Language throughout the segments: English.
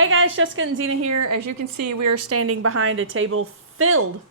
Hey guys, Jessica and Zena here. As you can see, we are standing behind a table filled,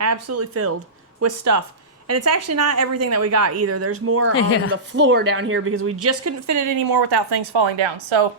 absolutely filled with stuff. And it's actually not everything that we got either. There's more on the floor down here because we just couldn't fit it anymore without things falling down. So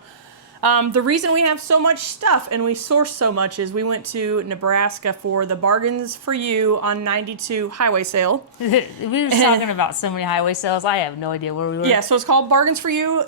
the reason we have so much stuff and we source so much is we went to Nebraska for the Bargains for You on 92 highway sale. We were talking about so many highway sales. I have no idea where we were. Yeah, so it's called Bargains for You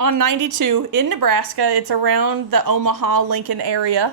on 92 in Nebraska. It's around the Omaha, Lincoln area.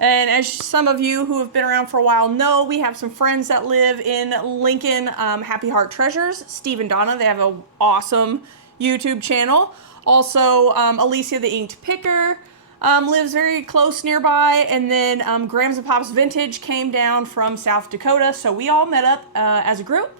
And as some of you who have been around for a while know, we have some friends that live in Lincoln, Happy Heart Treasures, Steve and Donna. They have an awesome YouTube channel. Also, Alicia the Inked Picker lives very close nearby. And then Grams and Pops Vintage came down from South Dakota. So we all met up as a group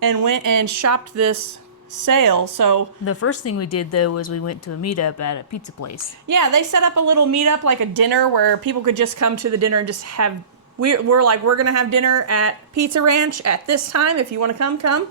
and went and shopped this sale. So the first thing we did though was we went to a meetup at a pizza place. Yeah, they set up a little meetup, like a dinner where people could just come to the dinner and just have, we're like, we're gonna have dinner at Pizza Ranch at this time. If you want to come.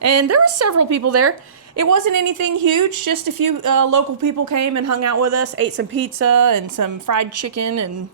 And there were several people there. It wasn't anything huge, just a few local people came and hung out with us, ate some pizza and some fried chicken and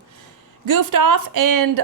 goofed off. And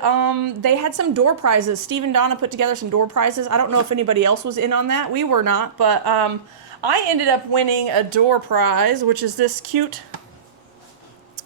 they had some door prizes. Steve and Donna put together some door prizes. I don't know if anybody else was in on that. We were not, but I ended up winning a door prize, which is this cute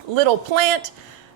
little plant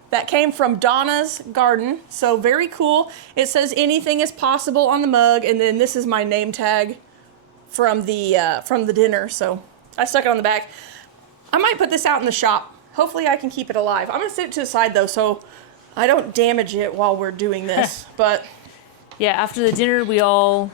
that came from Donna's garden. So very cool. It says anything is possible on the mug, and then this is my name tag from the dinner. So I stuck it on the back. I might put this out in the shop. Hopefully I can keep it alive. I'm gonna sit it to the side though, so I don't damage it while we're doing this. But yeah, after the dinner, we all,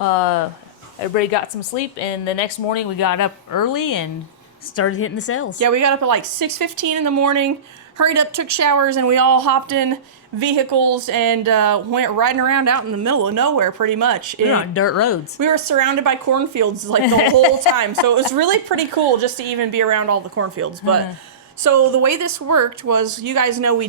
everybody got some sleep, and the next morning we got up early and started hitting the sales. Yeah, we got up at like 6:15 in the morning, hurried up, took showers, and we all hopped in vehicles and went riding around out in the middle of nowhere pretty much. We were on dirt roads. We were surrounded by cornfields like the whole time. So it was really pretty cool just to even be around all the cornfields. But so the way this worked was, you guys know we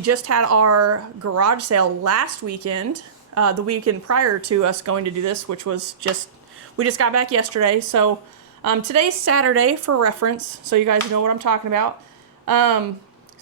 just had our garage sale last weekend, the weekend prior to us going to do this, which was we just got back yesterday. So today's Saturday for reference, so you guys know what I'm talking about.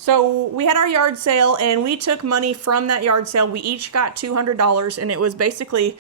So we had our yard sale and we took money from that yard sale. We each got $200, and it was basically,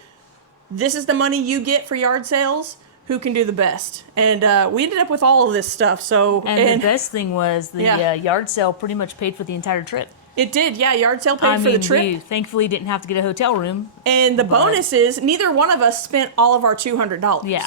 this is the money you get for yard sales. Who can do the best? And we ended up with all of this stuff. So and the best thing was the yard sale pretty much paid for the entire trip. It did, yeah. Yard sale paid for the trip. We thankfully didn't have to get a hotel room. And the bonus is neither one of us spent all of our $200. Yeah.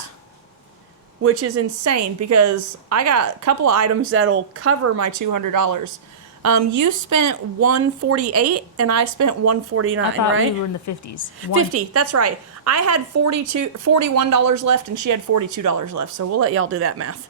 Which is insane because I got a couple of items that'll cover my $200. You spent $148 and I spent $149, I thought right? we were in the 50s. 50, that's right. I had $41 left and she had $42 left. So we'll let y'all do that math.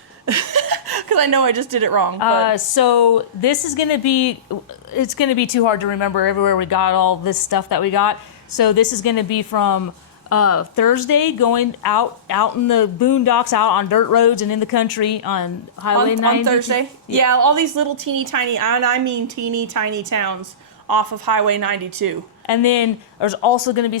Because I know I just did it wrong. But. So this is going to be, it's going to be too hard to remember everywhere we got all this stuff that we got. So this is going to be from Thursday, going out in the boondocks, out on dirt roads and in the country on Highway 90. On Thursday? Yeah, all these little teeny tiny, and I mean teeny tiny towns off of Highway 92. And then there's also going to be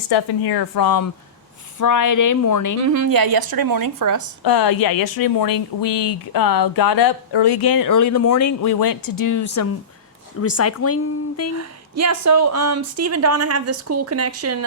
stuff in here from Friday morning. Yeah, yesterday morning for us. Yesterday morning. We got up early in the morning. We went to do some recycling thing. Yeah, so Steve and Donna have this cool connection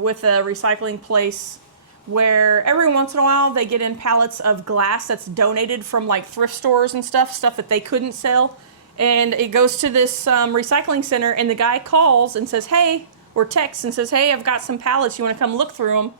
with a recycling place where every once in a while they get in pallets of glass that's donated from like thrift stores and stuff that they couldn't sell. And it goes to this recycling center, and the guy calls and says, hey, or texts and says, hey, I've got some pallets. You want to come look through them?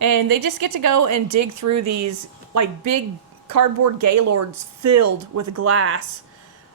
And they just get to go and dig through these like big cardboard gaylords filled with glass.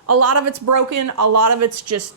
A lot of it's broken. A lot of it's just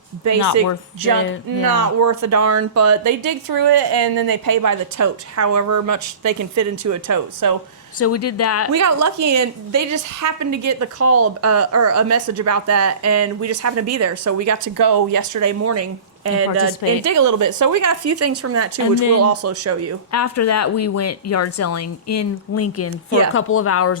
basic junk, not worth a darn, but they dig through it and then they pay by the tote, however much they can fit into a tote. So we did that. We got lucky, and they just happened to get the call or a message about that, and we just happened to be there. So we got to go yesterday morning and dig a little bit. So we got a few things from that too, and which we'll also show you. After that, we went yard selling in Lincoln for a couple of hours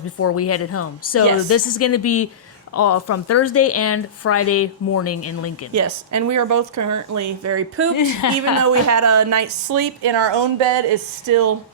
before we headed home. So this is going to be from Thursday and Friday morning in Lincoln. Yes, and we are both currently very pooped. Even though we had a night's sleep in our own bed, is still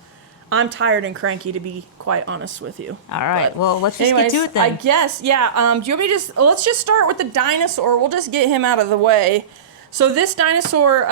I'm tired and cranky, to be quite honest with you. All right. But Well, let's just anyways, get to it then. I guess, yeah. Do you want me to let's just start with the dinosaur. We'll just get him out of the way. So this dinosaur,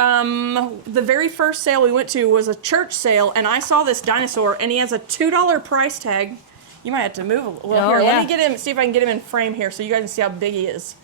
the very first sale we went to was a church sale, and I saw this dinosaur, and he has a $2 price tag. You might have to move a little. Well, here, let me get him, see if I can get him in frame here so you guys can see how big he is.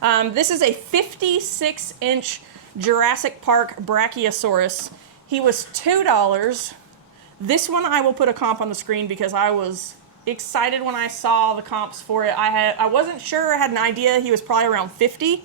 This is a 56-inch Jurassic Park Brachiosaurus. He was $2. This one I will put a comp on the screen because I was excited when I saw the comps for it. I wasn't sure, I had an idea he was probably around 50,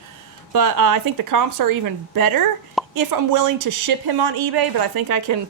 but I think the comps are even better if I'm willing to ship him on eBay, but I think I can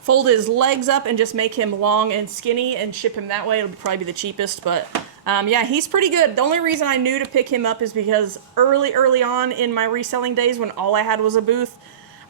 fold his legs up and just make him long and skinny and ship him that way. It'll probably be the cheapest, but yeah, he's pretty good. The only reason I knew to pick him up is because early on in my reselling days when all I had was a booth,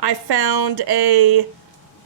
I found a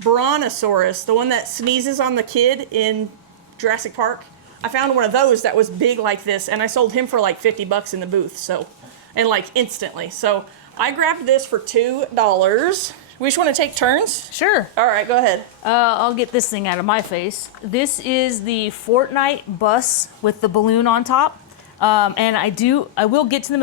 Brontosaurus, the one that sneezes on the kid in Jurassic Park. I found one of those that was big like this, and I sold him for like $50 in the booth, so, and like instantly. So I grabbed this for $2. We just want to take turns? Sure. All right, go ahead. I'll get this thing out of my face. This is the Fortnite bus with the balloon on top. And I will get to them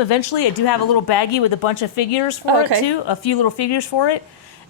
eventually. I do have a little baggie with a bunch of figures for it too. A few little figures for it.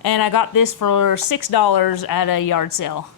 And I got this for $6 at a yard sale.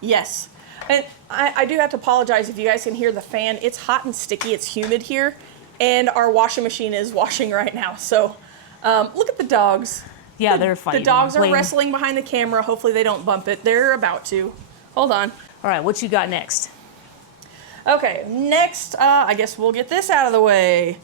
Yes. And I do have to apologize if you guys can hear the fan. It's hot and sticky. It's humid here. And our washing machine is washing right now. So look at the dogs. Yeah, they're fighting. The dogs are wrestling behind the camera. Hopefully they don't bump it. They're about to. Hold on. All right, what you got next? Okay, next, I guess we'll get this out of the way.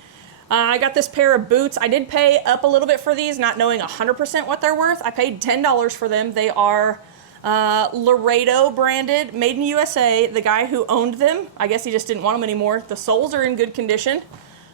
I got this pair of boots. I did pay up a little bit for these, not knowing 100% what they're worth. I paid $10 for them. They are Laredo branded, made in USA. The guy who owned them, I guess he just didn't want them anymore. The soles are in good condition.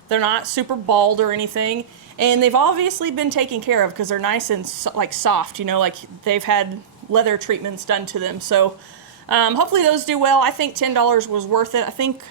They're not super bald or anything. And they've obviously been taken care of because they're nice and like soft, you know, like they've had leather treatments done to them. So hopefully those do well. I think $10 was worth it. I think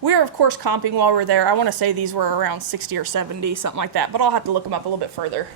we were, of course, comping while we were there. I want to say these were around 60 or 70, something like that. But I'll have to look them up a little bit further.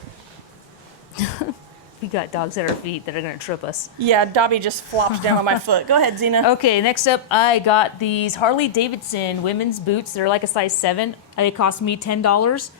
We got dogs at our feet that are going to trip us. Yeah, Dobby just flopped down on my foot. Go ahead, Zena. Okay, next up, I got these Harley Davidson women's boots. They're like a size 7. They cost me $10.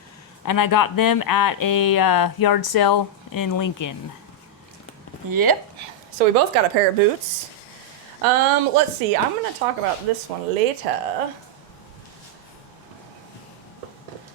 And I got them at a yard sale in Lincoln. Yep. So we both got a pair of boots. Let's see. I'm going to talk about this one later.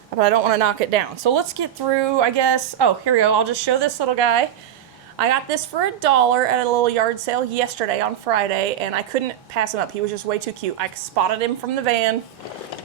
But I don't want to knock it down. So let's get through, I guess. Oh, here we go. I'll just show this little guy. I got this for $1 at a little yard sale yesterday on Friday, and I couldn't pass him up. He was just way too cute. I spotted him from the van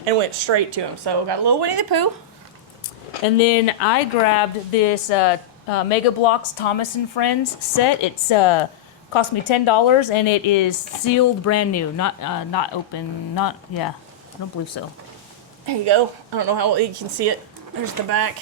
and went straight to him. So got a little Winnie the Pooh. And then I grabbed this Mega Bloks Thomas and Friends set. It's cost me $10, and it is sealed, brand new, not open, I don't believe so. There you go. I don't know how well you can see it. There's the back.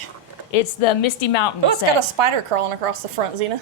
It's the Misty Mountain Oh, it's set. got a spider crawling across the front, Zena.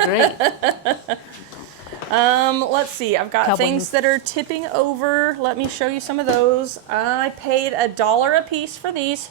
Great. Let's see. I've got Cowboy things move. that are tipping over. Let me show you some of those. I paid $1 a piece for these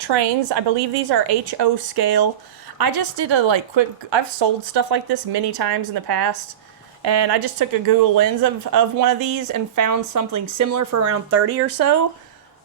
trains. I believe these are HO scale. I just did a quick, I've sold stuff like this many times in the past, and I just took a Google Lens of one of these and found something similar for around 30 or so.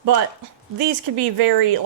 But these could be very,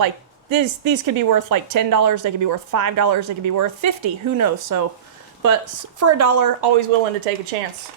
these could be worth $10, they could be worth $5, they could be worth $50, who knows. So, but for $1, always willing to take a chance.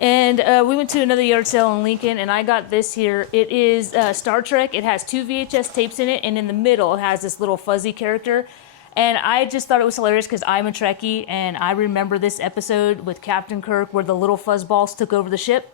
And we went to another yard sale in Lincoln, and I got this here. It is Star Trek. It has 2 VHS tapes in it, and in the middle it has this little fuzzy character. And I just thought it was hilarious because I'm a Trekkie, and I remember this episode with Captain Kirk where the little fuzzballs took over the ship.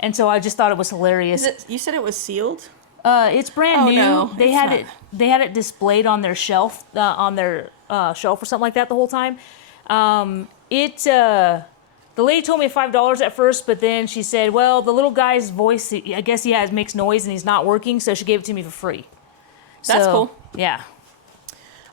And so I just thought it was hilarious. You said it was sealed? It's brand new. No, they had it displayed on their shelf, shelf or something like that the whole time. The lady told me $5 at first, but then she said, well, the little guy's voice, I guess he makes noise and he's not working, so she gave it to me for free. That's cool. Yeah.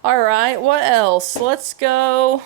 All right, what else? Let's go.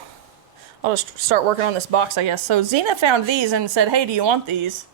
I'll just start working on this box, I guess. So Zena found these and said, hey, do you want these?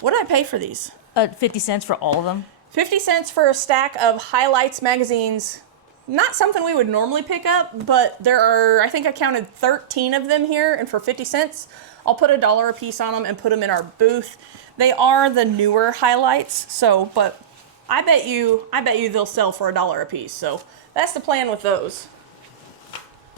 What did I pay for these? 50 cents for all of them. 50 cents for a stack of Highlights magazines. Not something we would normally pick up, but there are, I think I counted 13 of them here, and for 50 cents, I'll put $1 a piece on them and put them in our booth. They are the newer highlights, so, but I bet you they'll sell for $1 a piece. So that's the plan with those.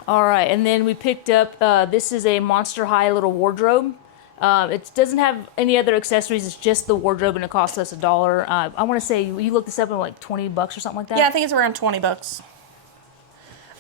All right, and then we picked up, this is a Monster High little wardrobe. It doesn't have any other accessories, it's just the wardrobe, and it cost us $1. I want to say, you looked this up at like 20 bucks or something like that? Yeah, I think it's around 20 bucks.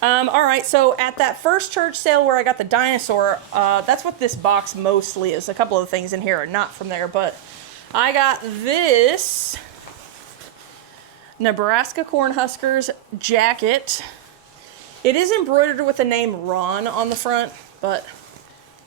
All right, so at that first church sale where I got the dinosaur, that's what this box mostly is. A couple of things in here are not from there, but I got this Nebraska Cornhuskers jacket. It is embroidered with the name Ron on the front, but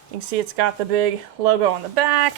you can see it's got the big logo on the back.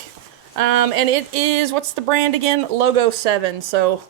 And it is, what's the brand again? Logo 7. So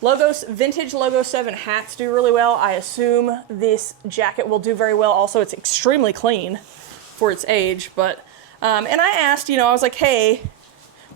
vintage Logo 7 hats do really well. I assume this jacket will do very well. Also, it's extremely clean for its age. But, and I asked, I was like, hey,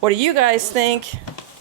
what do you guys think?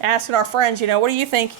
Asking our friends, what do you think?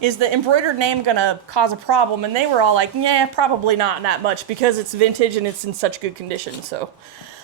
Is the embroidered name gonna cause a problem? And they were all like, yeah, probably not that much because it's vintage and it's in such good condition. So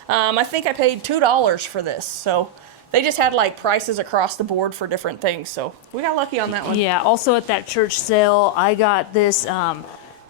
I think I paid $2 for this. So they just had like prices across the board for different things. So we got lucky on that one. Yeah, also at that church sale, I got this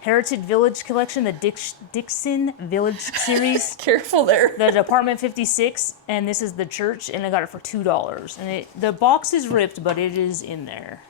Heritage Village collection, the Dixon Village series. Careful there. The Apartment 56, and this is the church, and I got it for $2. And the box is ripped, but it is in there.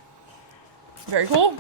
Very cool.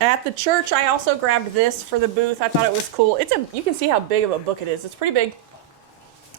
At the church, I also grabbed this for the booth. I thought it was cool. You can see how big of a book it is. It's pretty big.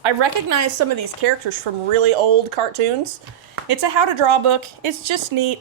I recognize some of these characters from really old cartoons. It's a how to draw book. It's just neat.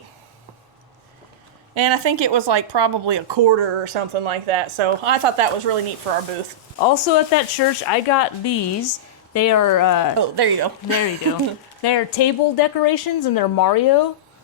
And I think it was like probably $1 or something like that. So I thought that was really neat for our booth. Also at that church, I got these. They are... oh, there you go. There you go. They're table decorations, and they're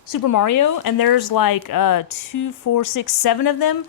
Super Mario, and there's like 2, 4, 6, 7 of them.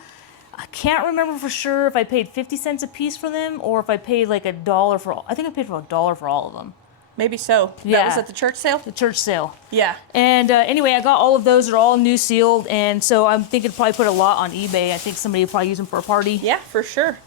I can't remember for sure if I paid 50 cents a piece for them or if I paid like $1 for all. I think I paid for $1 for all of them. Maybe so. Yeah. That was at the church sale? The church sale. Yeah. And anyway, I got all of those. They're all new sealed, and so I'm thinking probably put a lot on eBay. I think somebody will probably use them for a party. Yeah, for sure.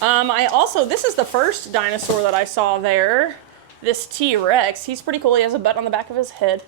This is the first dinosaur that I saw there. This T-Rex. He's pretty cool. He has a button on the back of his head.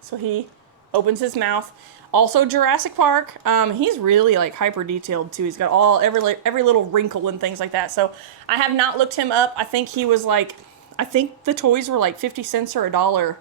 So he opens his mouth. Also Jurassic Park. He's really like hyper detailed too. He's got every little wrinkle and things like that. So I have not looked him up. I think he was like, I think the toys were like 50 cents or $1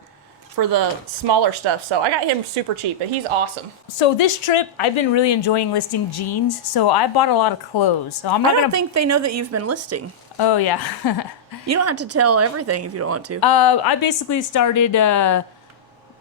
for the smaller stuff. So I got him super cheap, but he's awesome. So this trip, I've been really enjoying listing jeans. So I bought a lot of clothes. So I don't think they know that you've been listing. Oh yeah. You don't have to tell everything if you don't want to. I basically started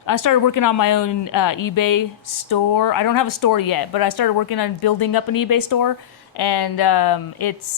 working on my own eBay store. I don't have a store yet, but I started working on building up an eBay store, and it's.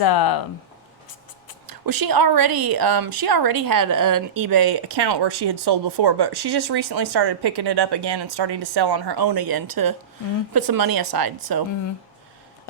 Well, she already had an eBay account where she had sold before, but she just recently started picking it up again and starting to sell on her own again to put some money aside. So.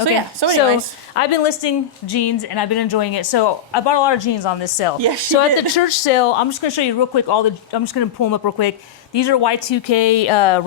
Okay. So anyways. So I've been listing jeans and I've been enjoying it. So I bought a lot of jeans on this sale. Yeah, she So did. at the church sale, I'm just going to show you real quick I'm just going to pull them up real quick. These are Y2K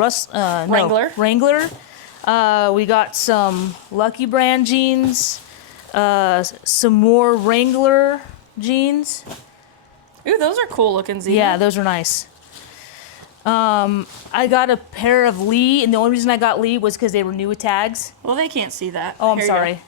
Wrangler. We got some Lucky Brand jeans, some more Wrangler jeans. Ooh, those are cool looking, Zena. Yeah, those are nice. I got a pair of Lee, and the only reason I got Lee was because they were new with tags. Well, they can't see that. Oh, I'm Here you sorry. go.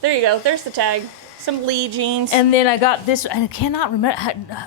There you go. There's the tag. Some Lee jeans. And then I got this. I cannot remember.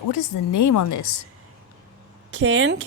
What is the name on this? Can?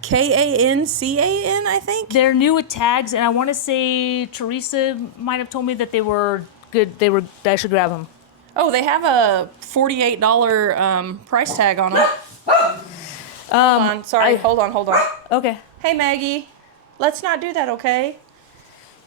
K-A-N-C-A-N, I think. They're new with tags, and I want to say Teresa might have told me that they were good. I should grab them. Oh, they have a $48 price tag on them. Hold on. Sorry. Hold on. Okay. Hey, Maggie. Let's not do that, okay?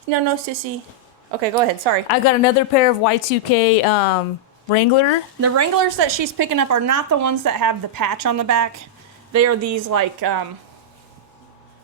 No, sissy. Okay, go ahead. Sorry. I got another pair of Y2K Wrangler. The Wranglers that she's picking up are not the ones that have the patch on the back. They are these like, they're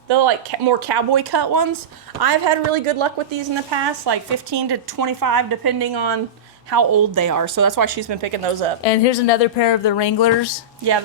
like more cowboy cut ones. I've had really good luck with these in the past, like 15 to 25, depending on how old they are. So that's why she's been picking those up. And here's another pair of the Wranglers. Yeah,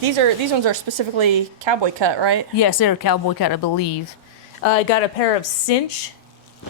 these ones are specifically cowboy cut, right? Yes, they're cowboy cut, I believe. I got a pair of Cinch.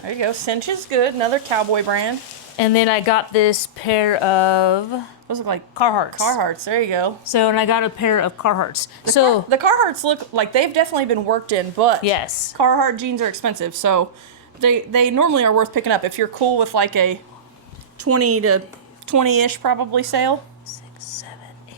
There you go. Cinch is good. Another cowboy brand. And then I got this pair of Those look like Carhartts. Carhartts. There you go. So, and I got a pair of Carhartts. The Carhartts look like they've definitely been worked in, but yes, Carhartt jeans are expensive, so they normally are worth picking up if you're cool with like a 20 to 20-ish probably sale. 6, 7, 8.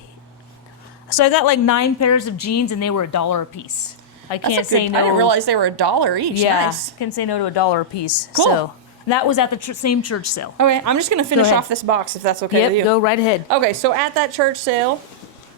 So I got like 9 pairs of jeans, and they were $1 a piece. I can't say no. I didn't realize they were $1 each. Yeah, Nice. can't say no to $1 a piece. Cool. So that was at the same church sale. Okay, I'm just gonna finish ahead. off this box if that's okay with you. Yep, go right ahead. Okay, so at that church sale,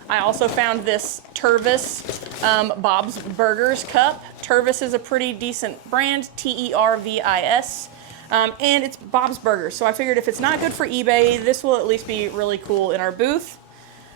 I also found this Tervis Bob's Burgers cup. Tervis is a pretty decent brand, Tervis, and it's Bob's Burgers. So I figured if it's not good for eBay, this will at least be really cool in our booth.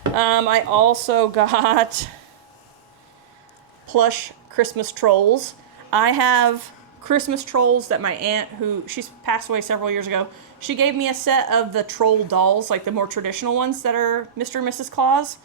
I also got plush Christmas trolls. I have Christmas trolls that my aunt, she's passed away several years ago, she gave me a set of the troll dolls, like the more traditional ones that are Mr. and Mrs. Claus.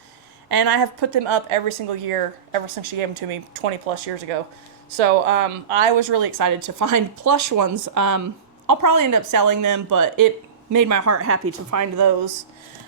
And I have put them up every single year ever since she gave them to me 20 plus years ago. So I was really excited to find plush ones. I'll probably end up selling them, but it made my heart happy to find those.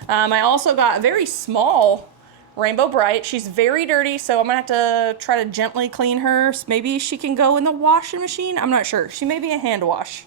I also got a very small Rainbow Bright. She's very dirty, so I'm gonna have to try to gently clean her. Maybe she can go in the washing machine. I'm not sure. She may be a hand wash.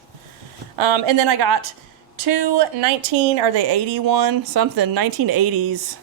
And then I got two 1980s.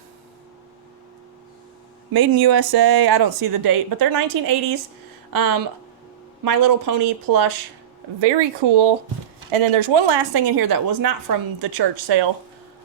Made in USA. I don't see the date, but they're 1980s. My Little Pony plush. Very cool. And then there's one last thing in here that was not from the church sale.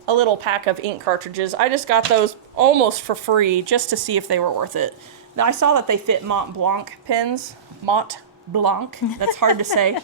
A little pack of ink cartridges. I just got those almost for free just to see if they were worth it. Now, I saw that they fit Mont Blanc pens. Mont Blanc. That's hard to say.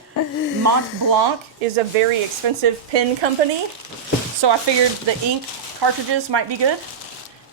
Mont Blanc is a very expensive pen company. So I figured the ink cartridges might be good.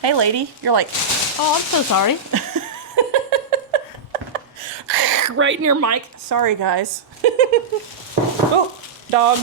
Hey, lady. You're like... Oh, I'm so sorry. Right in your mic. Sorry, guys. Oh, dog.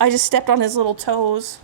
I just stepped on his little toes.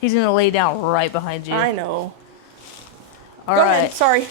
He's gonna lay down right behind you. I know. All Go right. ahead. Sorry.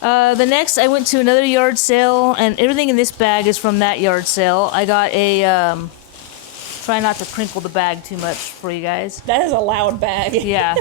The next, I went to another yard sale, and everything in this bag is from that yard sale. I got a, try not to crinkle the bag too much for you guys. That is a loud bag. Yeah.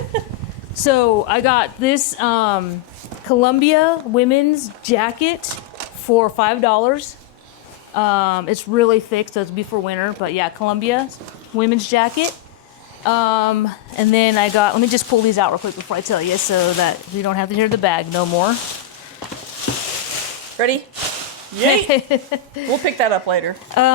So I got this Columbia women's jacket for $5. It's really thick, so it's be for winter. But yeah, Columbia women's jacket. And then I got, let me just pull these out real quick before I tell you so that we don't have to hear the bag no more. Ready? Yay! We'll pick that up later.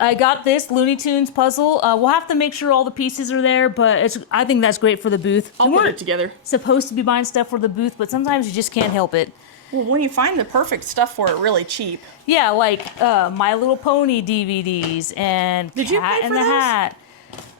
I got this Looney Tunes puzzle. We'll have to make sure all the pieces are there, but I think that's great for the booth. I'll put it together. Supposed to be buying stuff for the booth, but sometimes you just can't help it. Well, when you find the perfect stuff for it really cheap. Yeah, like My Little Pony DVDs and Did you Cat pay in for the those?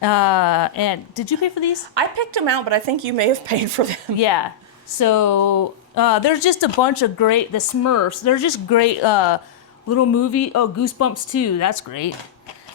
Hat. And did you pay for these? I picked them out, but I think you may have paid for them. Yeah. So there's just a bunch of great, the Smurfs. They're just great little movie. Oh, Goosebumps 2. That's great.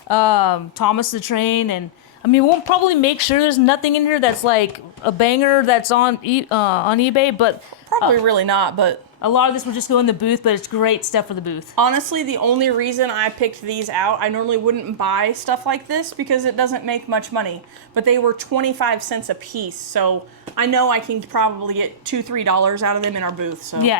Thomas the Train. And I mean, we'll probably make sure there's nothing in here that's like a banger that's on eBay, but Probably really not, but a lot of this will just go in the booth, but it's great stuff for the booth. honestly, the only reason I picked these out, I normally wouldn't buy stuff like this because it doesn't make much money, but they were 25 cents a piece, so I know I can probably get $2-3 out of them in our booth. So Yeah,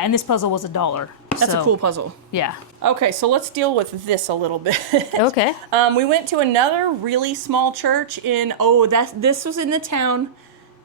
and this puzzle was $1. that's a cool puzzle. Yeah. Okay, so let's deal with this a little bit. Okay. We went to another really small church this was in the town.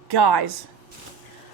Guys,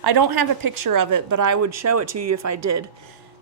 I don't have a picture of it, but I would show it to you if I did.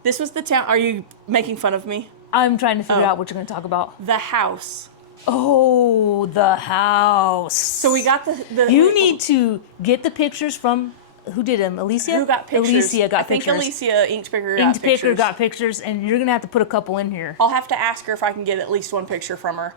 This was the town. Are you making fun of me? I'm trying to figure out what you're going to talk about. The house. Oh, the house. So we got the You need to get the pictures from, who did them? Alicia? Who got pictures? Alicia got I think pictures. Alicia Inkpicker got Inked Picker pictures. got pictures, and you're going to have to put a couple in here. I'll have to ask her if I can get at least one picture from her.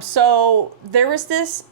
So there was this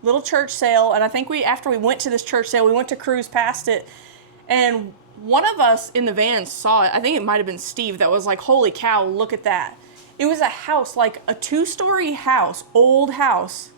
little church sale, and I think after we went to this church sale, we went to cruise past it, and one of us in the van saw it. I think it might have been Steve that was like, holy cow, look at that. It was a house, like a 2-story house, old house,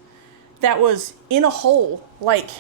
that was in a hole, like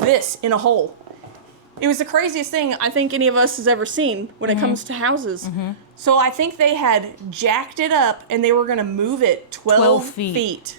this, in a hole. It was the craziest thing I think any of us has ever seen when it comes to houses. So I think they had jacked it up, and they were going to move it 12 feet.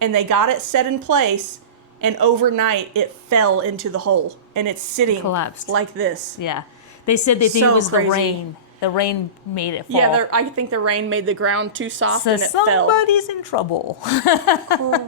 and they got it set in place, and overnight it fell into the hole, and it's sitting Collapsed. like this. Yeah. They said they think So it was crazy. the rain. The rain made it fall. Yeah, I think the rain made the ground too soft, so and it fell. somebody's in trouble.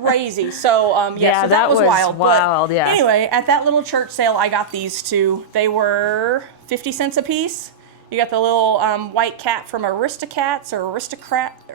Crazy. So, Yeah, so that was wild. wild, But yeah. anyway, at that little church sale, I got these two. They were 50 cents a piece. You got the little white cat from Aristocats or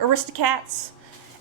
Aristocats.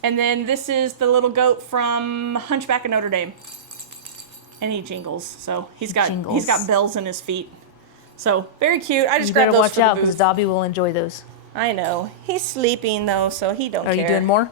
And then this is the little goat from Hunchback of Notre Dame. And he jingles. So he's got bells in his feet. So very cute. I just You grabbed better those watch for out the because booth. Dobby will enjoy those. I know. He's sleeping though, so he don't Are care. you doing more?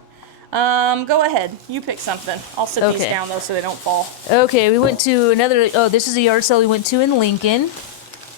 Go ahead. You pick something. I'll sit these Okay. down though so they don't fall. Okay, we went to another. Oh, this is a yard sale we went to in Lincoln,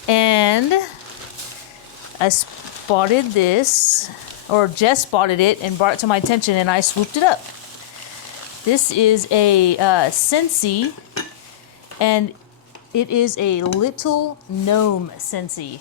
and I spotted this, or Jess spotted it and brought it to my attention, and I swooped it up. This is a Scentsy, and it is a little gnome Scentsy.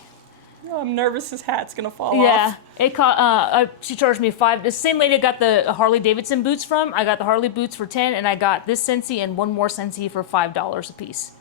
Oh, I'm nervous his hat's gonna fall Yeah, off. it cost. She charged me $5. The same lady I got the Harley Davidson boots from. I got the Harley boots for $10, and I got this Scentsy and one more Scentsy for $5 a piece.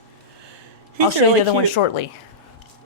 I'll show you the other one shortly.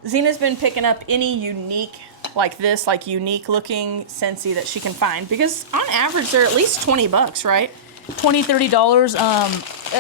Zena's been picking up any unique like this, like unique looking Scentsy that she can find, because on average they're at least $20, right? $20, $30.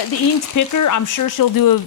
The ink picker, I'm sure she'll do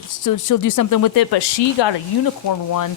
something with it, but she got a unicorn one.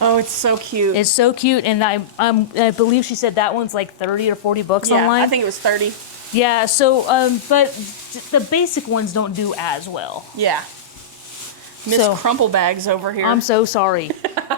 Oh, it's so cute. It's so cute, and I believe she said that one's like $30 or $40 yeah, online. I think it was 30. Yeah. So, but the basic ones don't do as well. Yeah. Miss So- Crumple Bags over here. I'm so sorry.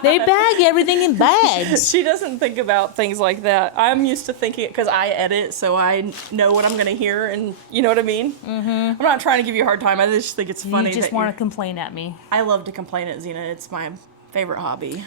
They bag everything in bags. She doesn't think about things like that. I'm used to thinking it because I edit, so I know what I'm going to hear, and you know what I mean? Mm-hmm. I'm not trying to give you a hard time. I just think it's funny. You just want to complain at me. I love to complain at Zena. It's my favorite hobby.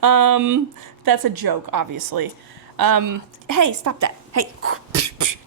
That's a joke, obviously. Hey, stop that. Hey,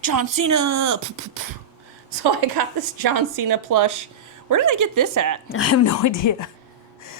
John Cena. So I got this John Cena plush. Where did I get this at? I have no idea.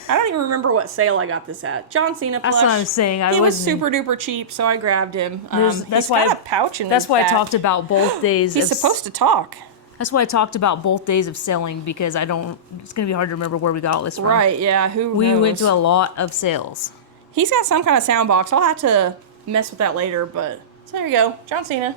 I don't even remember what sale I got this at. John Cena plush. That's what I'm saying. He was super duper cheap, so I grabbed him. He's got a pouch in his That's why I back. talked about both days. He's supposed to talk. That's why I talked about both days of selling, because it's going to be hard to remember where we got all this from. Right, yeah. We knows? went to a lot of sales. He's got some kind of sound box. I'll have to mess with that later, but so there you go. John Cena.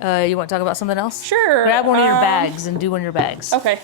You want to talk about something else? Sure. Grab one of your bags and do one of your bags. Okay.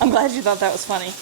I'm glad you thought that was funny.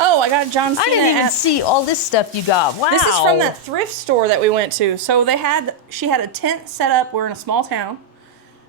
Oh, I got John Cena. I didn't even see all this stuff you got. Wow. This is from that thrift store that we went to. So she had a tent set up. We're in a small town,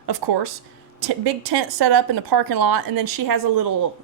of course. Big tent set up in the parking lot, and then she has a little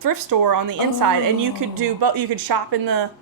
thrift store on the inside, and you could do both. You could shop in the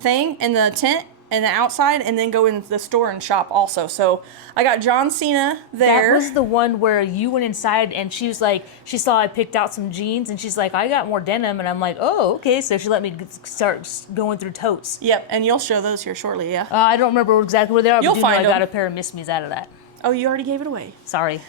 thing in the tent and the outside, and then go in the store and shop also. So I got John Cena there. That was the one where you went inside and she was like, she saw I picked out some jeans and she's like, I got more denim. And I'm like, oh, okay. So she let me start going through totes. Yep, and you'll show those here shortly, yeah. I don't remember exactly where they are, You'll but you know find I got them. a pair of Miss Me's out of that. Oh, you already gave it away. Sorry.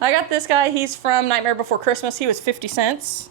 I got this guy. He's from Nightmare Before Christmas. He was 50 cents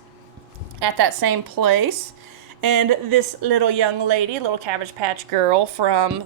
at that same place. And this little young lady, little Cabbage Patch girl from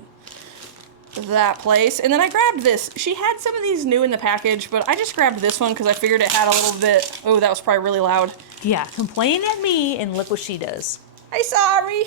that place. And then I grabbed this. She had some of these new in the package, but I just grabbed this one because I figured it had a little bit. Oh, that was probably really loud. Yeah, complain at me and look what she does. Hey, sorry.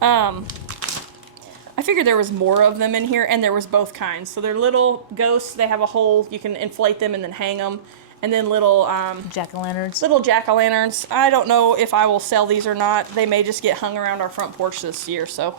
I figured there was more of them in here, and there was both kinds. So they're little ghosts. They have a hole. You can inflate them and then hang them. And then little Jack-o'-lanterns. little jack-o'-lanterns. I don't know if I will sell these or not. They may just get hung around our front porch this year. So,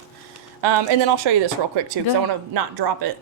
and then I'll show you this real quick too, because I want to not drop it.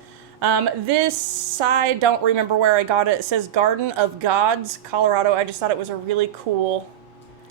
This I don't remember where I got it. It says Garden of Gods, Colorado. I just thought it was a really cool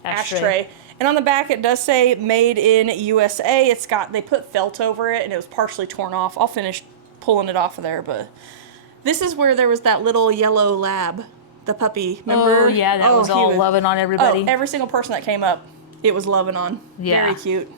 ashtray. And on the back it does say Made in USA. They put felt over it, and it was partially torn off. I'll finish pulling it off of there, but this is where there was that little yellow lab. The puppy, remember? Oh, yeah, that was all loving on everybody. Oh, every single person that came up, it was loving on. Yeah. Very cute.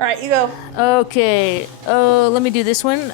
All right, you go. Okay. Oh, let me do this one.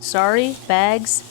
Sorry. Bags.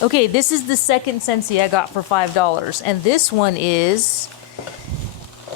Okay, this is the second Scentsy I got for $5. And this one is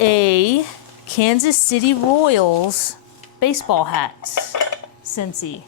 a Kansas City Royals baseball hats. Cincy.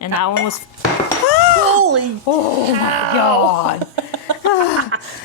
And that one was... Holy! Oh my God.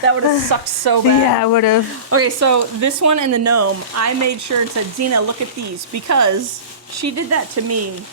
That would have sucked so bad. Yeah, I would have. Okay, so this one and the gnome, I made sure and said, Zena, look at these, because she did that to me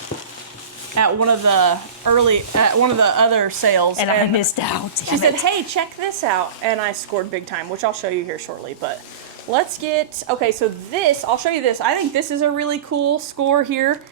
at one of the other sales. And I missed out. She said, hey, check this out. And I scored big time, which I'll show you here shortly. But let's get, okay, so this, I'll show you this. I think this is a really cool score here.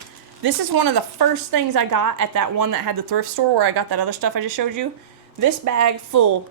This is one of the first things I got at that one that had the thrift store where I got that other stuff I just showed you. This bag full,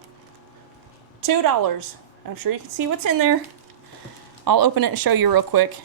$2. I'm sure you can see what's in there. I'll open it and show you real quick.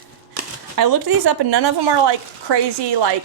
I looked these up and none of them are like crazy, like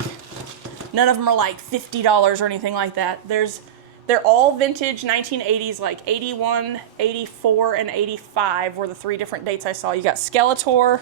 none of them are like $50 or anything like that. They're all vintage 1980s, like 81, 84, and 85 were the 3 different dates I saw. You got Skeletor,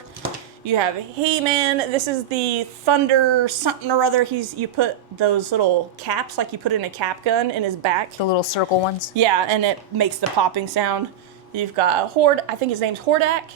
you have He-Man. This is the Thunder something or other. You put those little caps, like you put in a cap gun in his back. The little circle ones? Yeah, and it makes the popping sound. You've got Horde, I think his name's Hordak.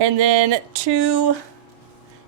And then 2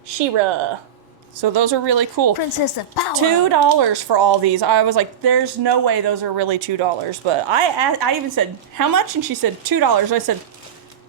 She-Ra. So those are really cool. Princess of Power. $2 for all these. I was like, there's no way those are really $2. But I even said, how much? And she said, $2. I said,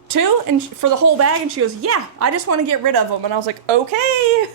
2? And for the whole bag? And she goes, yeah, I just want to get rid of them. And I was like, okay.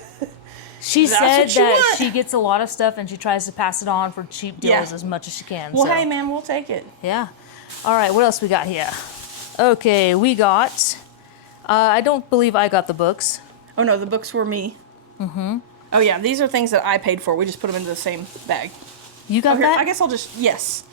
She That's said what you that want. she gets a lot of stuff and she tries to pass it on for cheap deals as much as she can. Well, so. hey, man, we'll take it. Yeah. All right, what else we got here? Okay, we got... I don't believe I got the books. Oh, no, the books were me. Mm-hmm. Oh, yeah, these are things that I paid for. We just put them into the same bag. You got Here, that? I guess I'll just, yes.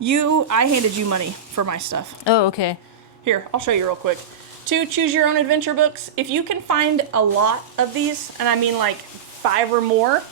I handed you money for my stuff. Oh, okay. Here, I'll show you real quick. 2 choose your own adventure books. If you can find a lot of these, and I mean like 5 or more,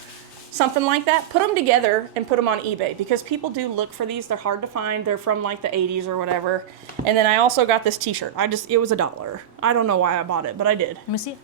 something like that, put them together and put them on eBay because people do look for these. They're hard to find. They're from like the 80s or whatever. And then I also got this t-shirt. It was $1. I don't know why I bought it, but I did. Let me see it.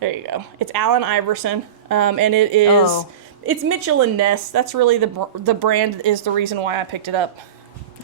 There you go. It's Allen Iverson, and it is, it's Mitchell and Ness. That's really the brand is the reason why I picked it up.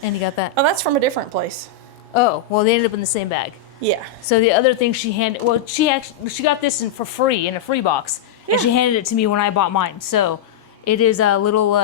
And you got that? Oh, that's from a different place. Oh, well, they ended up in the same bag. Yeah. So the other thing she got this for free in a free box, and she handed it to me when I bought mine. So it is a little.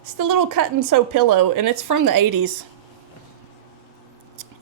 It's the little cut and sew pillow, and it's from the 80s.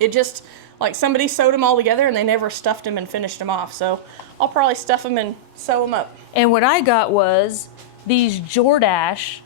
It just like somebody sewed them all together, and they never stuffed them and finished them off. So I'll probably stuff them and sew them up. And what I got was these Jordache,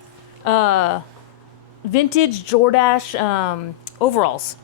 vintage Jordache overalls,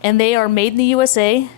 and they are made in the USA.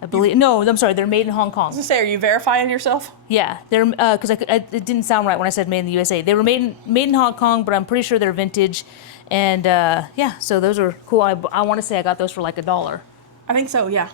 I believe. No, I'm sorry. They're made in Hong Kong. I was gonna say, are you verifying yourself? Yeah, they're because it didn't sound right when I said made in the USA. They were made in Hong Kong, but I'm pretty sure they're vintage. And yeah, so those are cool. I want to say I got those for like $1. I think so. Yeah,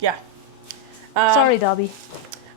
yeah. Sorry, Dobby.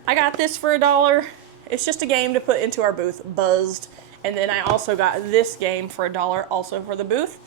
I got this for $1. It's just a game to put into our booth, Buzzed. And then I also got this game for $1, also for the booth.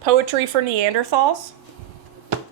Poetry for Neanderthals.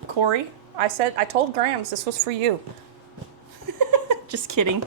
Corey. I told Grams this was for you. Just kidding.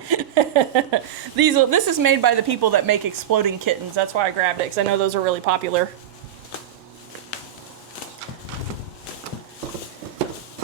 This is made by the people that make exploding kittens. That's why I grabbed it, because I know those are really popular.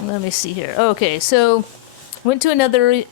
Let me see here. Okay, so went to another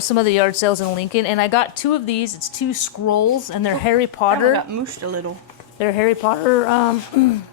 some other yard sales in Lincoln, and I got 2 of these. It's 2 scrolls, and they're Harry That Potter. one got mooshed a little. They're Harry Potter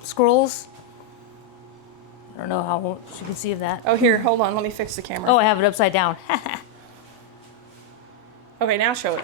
scrolls. I don't know how much you can see of that. Oh, here, hold on. Let me fix the camera. Oh, I have it upside down. Okay, now show it.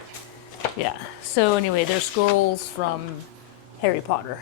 Yeah. So anyway, they're scrolls from Harry Potter.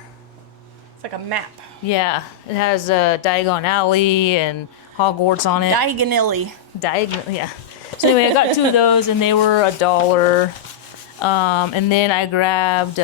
It's like a map. Yeah, it has Diagon Alley and Hogwarts on it. Diagonally. Yeah. So anyway, I got 2 of those, and they were $1. And then I grabbed.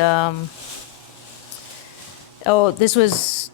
This was.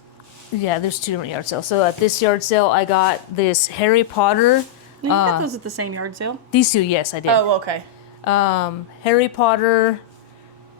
Yeah, there's 2 different yard sales. So at this yard sale, I got this Harry Potter. You got those at the same yard sale? These 2, yes, I did. Oh, okay. Harry Potter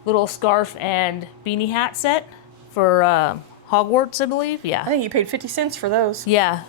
little scarf and beanie hat set for Hogwarts, I believe. Yeah. I think you paid 50 cents for those. Yeah.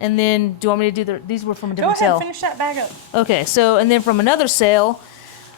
And then, do you want me to do these were from a different Go ahead sale. and finish that bag up. Okay, so, and then from another sale,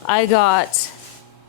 I got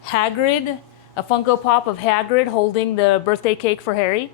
Hagrid, a Funko Pop of Hagrid holding the birthday cake for Harry.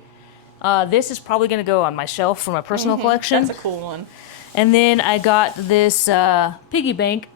This is probably going to go on my shelf for my personal collection. That's a cool one. And then I got this piggy bank,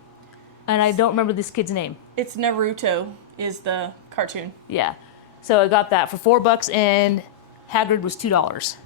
and I don't remember this kid's name. It's Naruto is the cartoon. Yeah. So I got that for $4, and Hagrid was $2.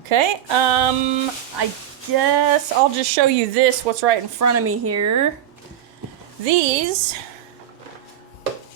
Okay, I guess I'll just show you this, what's right in front of me here. These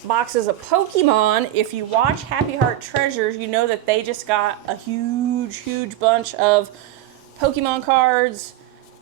boxes of Pokemon, if you watch Happy Heart Treasures, you know that they just got a huge bunch of Pokemon cards,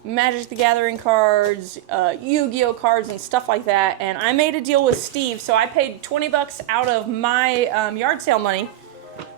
Magic the Gathering cards, Yu-Gi-Oh cards, and stuff like that. And I made a deal with Steve, so I paid $20 out of my yard sale money,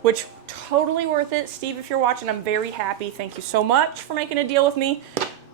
which totally worth it. Steve, if you're watching, I'm very happy. Thank you so much for making a deal with me.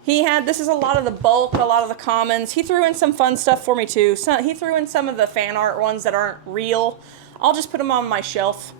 This is a lot of the bulk, a lot of the commons. He threw in some fun stuff for me too. So he threw in some of the fan art ones that aren't real. I'll just put them on my shelf.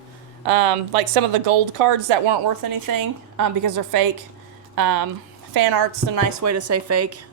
Like some of the gold cards that weren't worth anything because they're fake. Fan art's a nice way to say fake.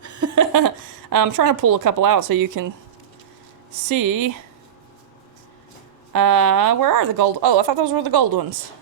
I'm trying to pull a couple out so you can see. Where are the gold? Oh, I thought those were the gold ones.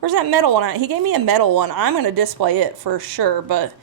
Where's that metal one at? He gave me a metal one. I'm going to display it for sure, but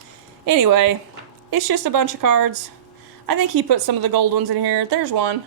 anyway, it's just a bunch of cards. I think he put some of the gold ones in here. There's one.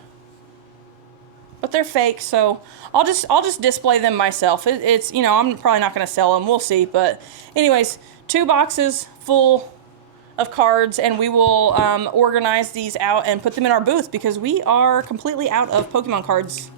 But they're fake, so I'll just display them myself. It's you know, I'm probably not going to sell them. We'll see, but anyways, 2 boxes full of cards, and we will organize these out and put them in our booth because we are completely out of Pokemon cards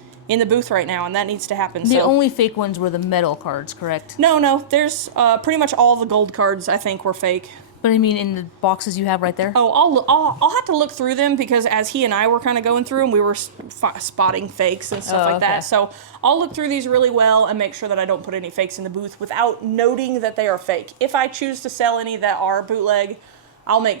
in the booth right now, and that needs to happen. The only fake ones were the metal cards, correct? No, there's pretty much all the gold cards I think were fake. But I mean, in the boxes you have right there? Oh, I'll have to look through them because as he and I were kind of going through them, we were spotting fakes and stuff like that. So I'll look through these really well and make sure that I don't put any fakes in the booth without noting that they are fake. If I choose to sell any that are bootleg, I'll make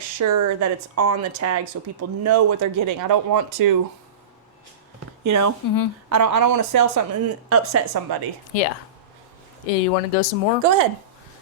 sure that it's on the tag so people know what they're getting. I don't want to, you know, I don't want to sell something and upset somebody. Yeah. You want to go some more? Go ahead.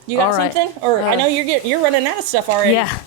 You got something? Or I know you're running out of stuff already. Yeah.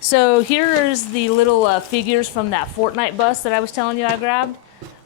So here's the little figures from that Fortnite bus that I was telling you I grabbed,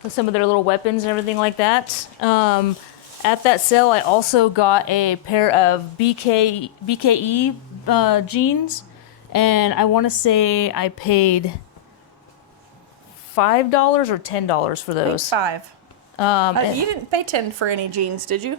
with some of their little weapons and everything like that. At that sale, I also got a pair of BKE jeans, and I want to say I paid $5 or $10 for those. I think $5. You didn't pay 10 for any jeans, did you?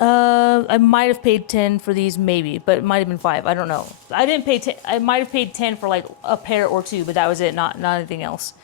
I might have paid 10 for these, maybe, but it might have been 5. I don't know. I didn't pay 10. I might have paid 10 for like a pair or 2, but that was it. Not anything else.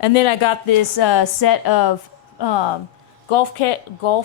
And then I got this set of golf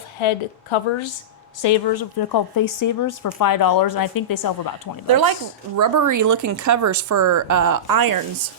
head covers, savers. They're called face savers for $5, and I think they sell for about $20. They're like rubbery looking covers for irons.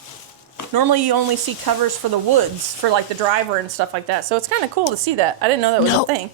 Normally you only see covers for the woods, for like the driver and stuff like that. So it's kind of cool to see that. I didn't know that was a thing.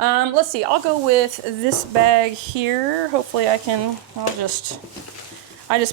Let's see, I'll go with this bag here. Hopefully I just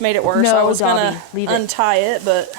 made it worse. No, I was Dobby, gonna untie it, but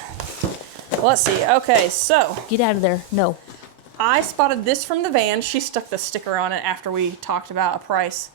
let's see. Okay, so. Get out of there. No. I spotted this from the van. She stuck the sticker on it after we talked about a price.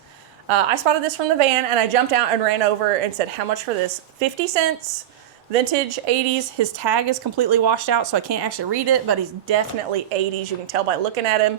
I spotted this from the van and I jumped out and ran over and said, how much for this? 50 cents, vintage 80s. His tag is completely washed out, so I can't actually read it, but he's definitely 80s. You can tell by looking at him.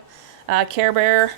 Care Bear.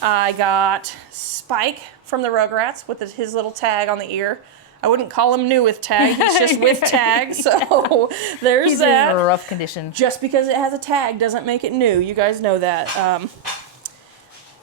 I got Spike from the Rugrats with his little tag on the ear. I wouldn't call him new with tag. He's just with tag. So there's He's that. in a rough condition. Just because it has a tag doesn't make it new. You guys know that.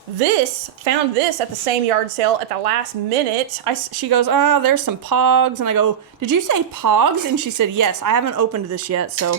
Found this at the same yard sale at the last minute. She goes, oh, there's some Pogs. And I go, did you say Pogs? And she said, yes, I haven't opened this yet. So,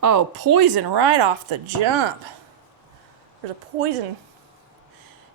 oh, poison right off the jump. There's a poison.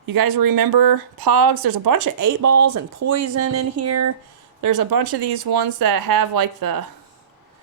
You guys remember Pogs? There's a bunch of 8 balls and poison in here. There's a bunch of these ones that have like the...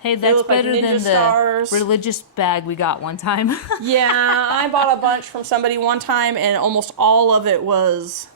Hey, that's better like than stars. The religious bag we got one time. Yeah, I bought a bunch from somebody one time, and almost all of it was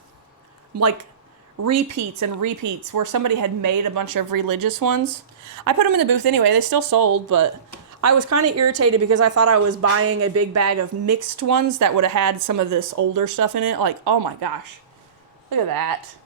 like repeats and repeats where somebody had made a bunch of religious ones. I put them in the booth anyway. They still sold, but I was kind of irritated because I thought I was buying a big bag of mixed ones that would have had some of this older stuff in it. Like, oh my gosh, look at that.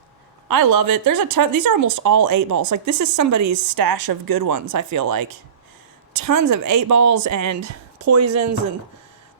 I love it. There's a ton. These are almost all 8 balls. Like, this is somebody's stash of good ones, I feel like. Tons of 8 balls and poisons, and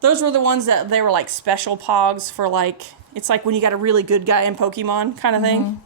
those were the ones that they were like special Pogs for like It's like when you got a really good guy in Pokemon kind of thing.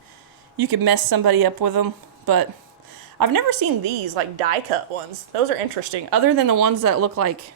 You could mess somebody up with them, but I've never seen these like die cut ones. Those are interesting, other than the ones that look like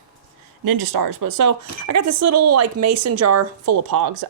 Ninja Stars. But so I got this little like mason jar full of Pogs.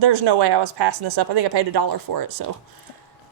There's no way I was passing this up. I think I paid $1 for it, so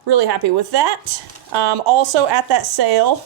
really happy with that. Also at that sale,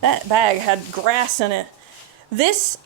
that bag had grass in it. This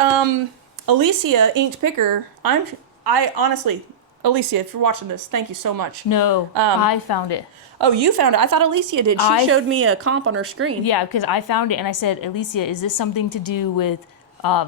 Alicia inked picker. I honestly, Alicia, if you're watching this, thank you so much. No, I found it. Oh, you found it. I thought Alicia did. She showed me a comp on her screen. Yeah, because I found it and I said, Alicia, is this something to do with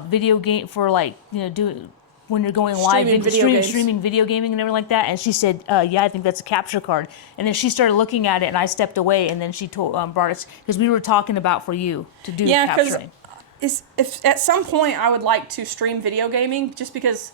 video game for like, when you're going live into streaming video gaming and everything like that? And she said, yeah, I think that's a capture card. And then she started looking at it and I stepped away and then she brought us, because we were talking about for you to do capturing. If at some point I would like to stream video gaming, just because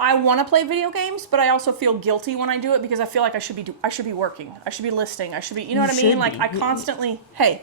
I want to play video games, but I also feel guilty when I do it because I feel like I should be working. I should be listing. I should be, you know what I mean? Like I constantly, hey,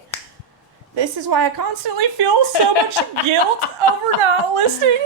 this is why I constantly feel so much guilt over not listing.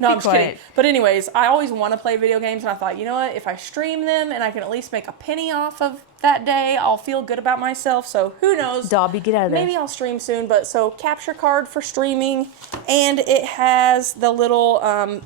No, I'm just kidding. But anyways, I always want to play video games, and I thought, you know what? If I stream them and I can at least make a penny off of that day, I'll feel good about myself. So who knows? Dobby, get out of there. Maybe I'll stream soon. But so capture card for streaming, and it has the little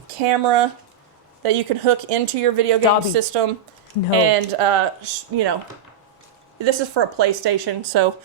camera that you can hook into your video game system. No. And this is for a PlayStation. So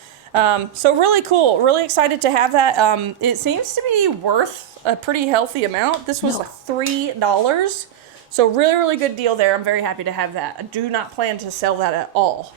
really cool. Really excited to have that. It seems to be worth a pretty healthy amount. This was like $3. So really, really good deal there. I'm very happy to have that. I do not plan to sell that at all.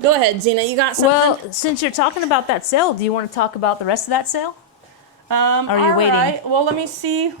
Go ahead, Zena. You got something? Well, since you're talking about that sale, do you want to talk about the rest of that sale? Are you waiting? Right. Well, let me see.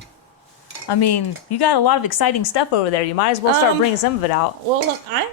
I mean, you got a lot of exciting stuff over there. You might as well start bringing some of it out. Well, look, I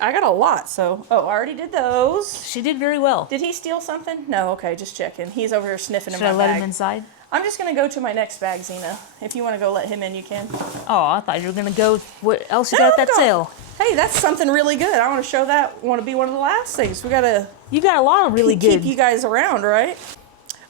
got a lot. So, I already did those. She did very well. Did he steal something? No, okay, just checking. He's over here sniffing in my bag. Should I let him inside? I'm just going to go to my next bag, Zena. If you want to go let him in, you can. Oh, I thought you were going to go. What else you got at that sale? Hey, that's something really good. I want to show that. Want to be one of the last things. You got a lot of really good. Keep you guys around, right?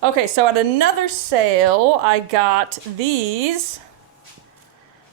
Okay, so at another sale, I got these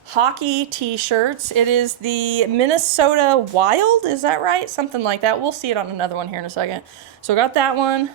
hockey t-shirts. It is the Minnesota Wild, is that right? Something like that. We'll see it on another one here in a second. So I got that one.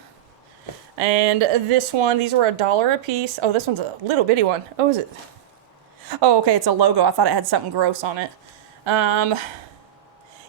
And this one, these were $1 a piece. Oh, this one's a little bitty one. Oh, is it? Oh, okay, it's a logo. I thought it had something gross on it.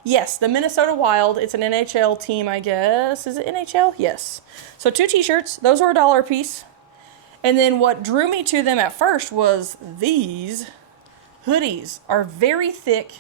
Yes, the Minnesota Wild. It's an NHL team, I guess. Is it NHL? Yes. So 2 t-shirts. Those were $1 a piece. And then what drew me to them at first was these hoodies. Are very thick,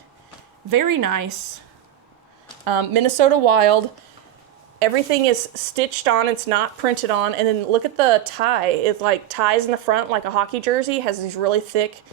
very nice. Minnesota Wild. Everything is stitched on. It's not printed on. And then look at the tie. It like ties in the front like a hockey jersey. Has these really thick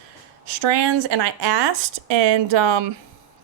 strands. And I asked, and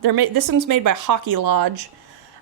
this one's made by Hockey Lodge.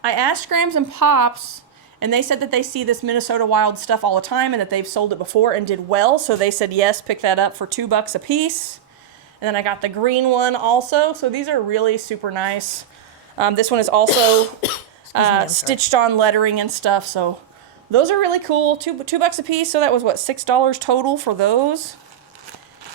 I asked Grams and Pops, and they said that they see this Minnesota Wild stuff all the time and that they've sold it before and did well. So they said, yes, pick that up for $2 a piece. And then I got the green one also. So these are really super nice. This one is also stitched on lettering and stuff. So those are really cool. $2 a piece. So that was what, $6 total for those.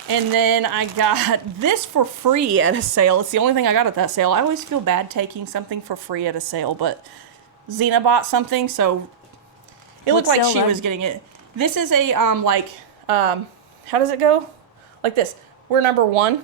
And then I got this for free at a sale. It's the only thing I got at that sale. I always feel bad taking something for free at a sale, but Zena bought something, so it looked like she was getting it. This is a, how does it go? Like this. We're number 1.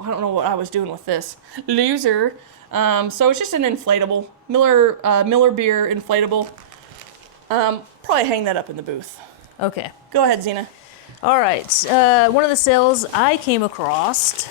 I don't know what I was doing with this. Loser. So it's just an inflatable. Miller Beer inflatable. Probably hang that up in the booth. Okay. Go ahead, Zena. All right. One of the sales I came across,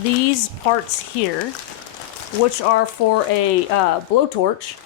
these parts here, which are for a blowtorch,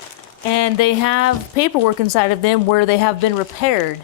and they have paperwork inside of them where they have been repaired.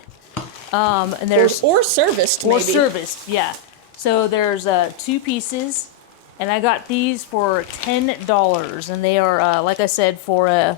And there's or serviced, maybe. Or serviced, yeah. So there's 2 pieces, and I got these for $10, and they are, like I said, for a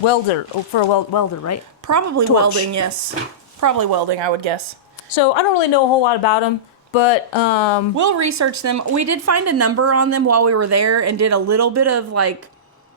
welder, welder, right? Probably welding, yes. Probably welding, I would guess. So I don't really know a whole lot about them, but we'll research them. We did find a number on them while we were there and did a little bit of like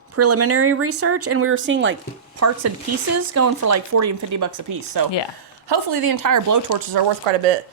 preliminary research, and we were seeing like parts and pieces going for like $40 and $50 a piece. So yeah, hopefully the entire blowtorches are worth quite a bit.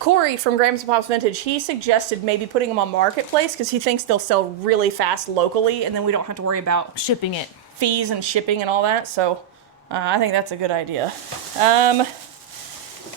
Corey from Grams and Pops Vintage, he suggested maybe putting them on Marketplace because he thinks they'll sell really fast locally, and then we don't have to worry about Shipping it. fees and shipping and all that. So I think that's a good idea.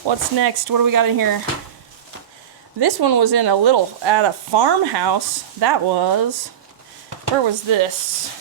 What's next? What do we got in here? This one was in at a farmhouse. That was, where was this?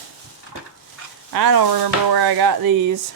I don't remember where I got these.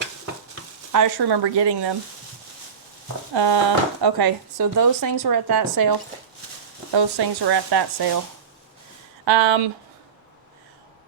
I just remember getting them. Okay, so those things were at that sale. Those things were at that sale.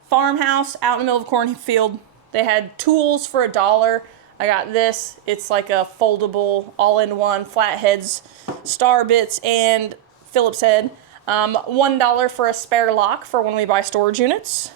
Farmhouse out in the middle of a cornfield. They had tools for $1. I got this. It's like a foldable, all-in-one, flatheads, star bits, and Phillips head. $1 for a spare lock for when we buy storage units.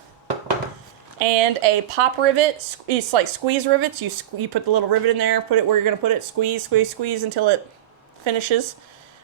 And a pop rivet. It's like squeeze rivets. You put the little rivet in there, put it where you're going to put it, squeeze, squeeze, squeeze until it finishes.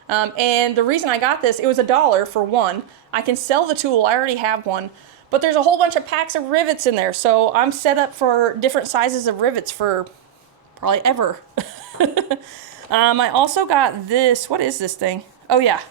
And the reason I got this, it was $1 for one. I can sell the tool. I already have one. But there's a whole bunch of packs of rivets in there. So I'm set up for different sizes of rivets for probably ever. I also got this. What is this thing? Oh, yeah.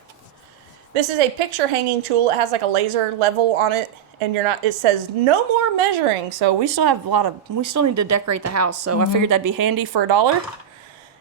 This is a picture hanging tool. It has like a laser level on it. And it says no more measuring. So we still have we still need to decorate the house. So I figured that'd be handy for $1.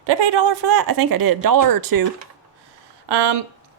Did I pay $1 for that? I think I did. $1 or $2.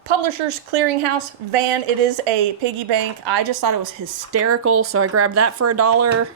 Publishers Clearinghouse van. It is a piggy bank. I just thought it was hysterical. So I grabbed that for $1.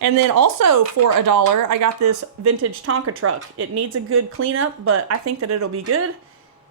And then also for $1, I got this vintage Tonka truck. It needs a good cleanup, but I think that it'll be good,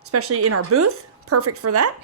especially in our booth. Perfect for that.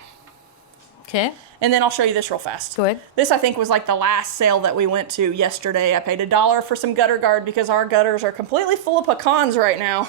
Okay. And then I'll show you this real fast. Go ahead. This, I think, was like the last sale that we went to yesterday. I paid $1 for some gutter guard because our gutters are completely full of pecans right now.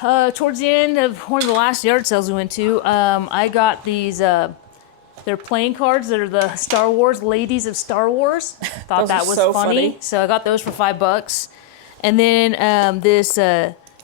Towards the end of one of the last yard sales we went to, I got these, they're playing cards that are the Star Wars, Ladies of Star Wars. Thought that was so funny. So I got those for $5. And then this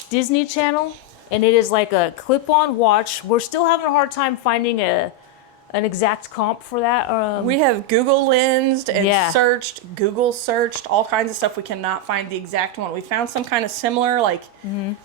Disney Channel, and it is like a clip-on watch. We're still having a hard time finding an exact comp for that. We have Google lensed and searched, Google searched, all kinds of stuff. We cannot find the exact one. We found some kind of similar, like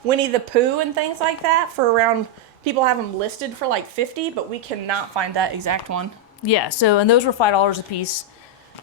Winnie the Pooh and things like that for around, people have them listed for like $50, but we cannot find that exact one. Yeah, so, and those were $5 a piece.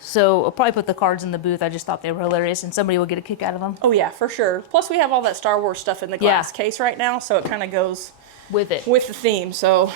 So I'll probably put the cards in the booth. I just thought they were hilarious and somebody will get a kick out of them. Oh yeah, for sure. Plus we have all that Star Wars stuff in the glass case right now, so it kind of goes with it. With the theme, so...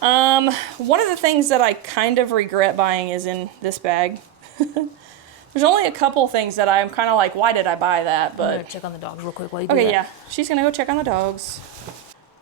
one of the things that I kind of regret buying is in this bag. There's only a couple things that I'm kind of like, why did I buy that? But I'm gonna check on the dogs real quick while you do that. that. Yeah. She's gonna go check on the dogs.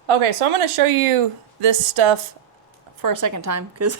Okay, so I'm gonna show you this stuff for a second time because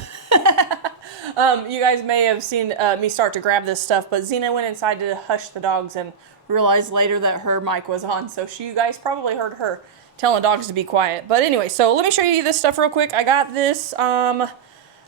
you guys may have seen me start to grab this stuff, but Xena went inside to hush the dogs and realized later that her mic was on, so you guys probably heard her telling dogs to be quiet. But anyway, so let me show you this stuff real quick. I got this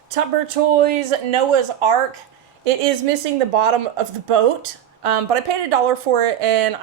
Tupper Toys Noah's Ark. It is missing the bottom of the boat, but I paid $1 for it, and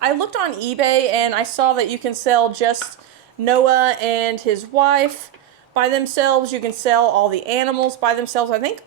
I looked on eBay, and I saw that you can sell just Noah and his wife by themselves. You can sell all the animals by themselves. I think,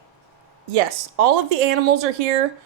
yes, all of the animals are here.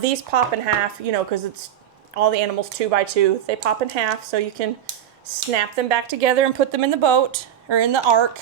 These pop in half, you know, because it's all the animals 2x2. They pop in half, so you can snap them back together and put them in the boat or in the ark.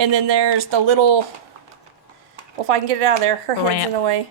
And then there's the little, well, if I can get it out of there, her head's in the way.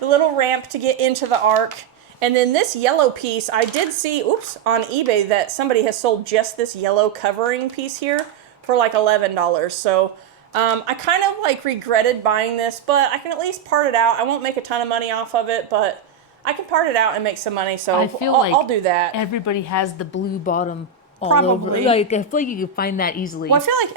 The little ramp to get into the ark. And then this yellow piece, I did see, on eBay that somebody has sold just this yellow covering piece here for like $11. So I kind of like regretted buying this, but I can at least part it out. I won't make a ton of money off of it, but I can part it out and make some money, so I'll do that. Everybody has the blue bottom all probably. over. Like, I feel like you can find that easily. Well, I feel like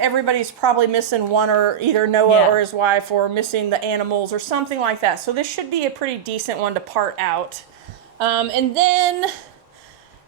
everybody's probably missing one, or either Noah or his wife, or missing the animals or something like that. So this should be a pretty decent one to part out. And then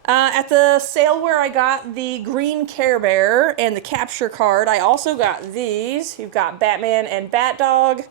at the sale where I got the green Care Bear and the capture card, I also got these. You've got Batman and Bat Dog. I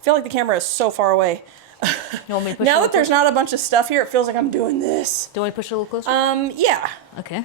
feel like the camera is so far away. You want me to push now that there's not a bunch of stuff here, it feels like I'm doing this. Do you want to push it a little closer? Yeah. Okay.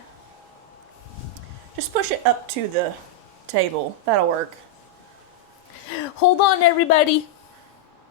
Just push it up to the table. That'll work. Hold on, everybody.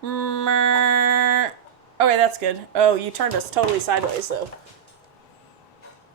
Okay, that's good. Oh, you turned us totally sideways, though.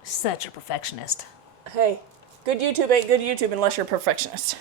Such a perfectionist. Hey, Good YouTube ain't good YouTube unless you're a perfectionist.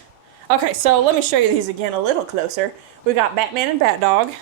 Okay, so let me show you these again a little closer. We got Batman and Batdog.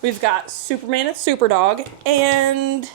We've got Superman and Superdog. And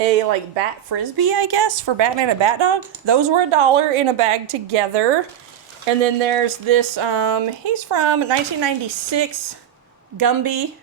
a like bat frisbee, I guess, for Batman and Batdog. Those were $1 in a bag together. And then there's this, he's from 1996, Gumby.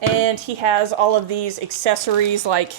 And he has all of these accessories like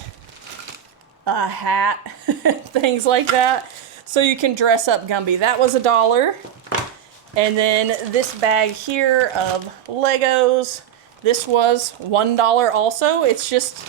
a hat, things like that. So you can dress up Gumby. That was $1. And then this bag here of Legos, this was $1 also. It's just,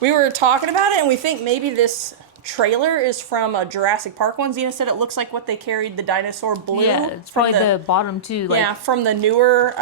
we were talking about it and we think maybe this trailer is from a Jurassic Park one. Zena said it looks like what they carried, the dinosaur blue. Yeah, it's probably the bottom too. Yeah, from the newer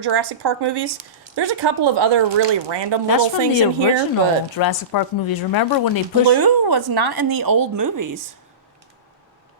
Jurassic Park movies. There's a couple of other really random little things in here. That's from the original Jurassic Park movies. Remember when they pushed... Blue was not in the old movies.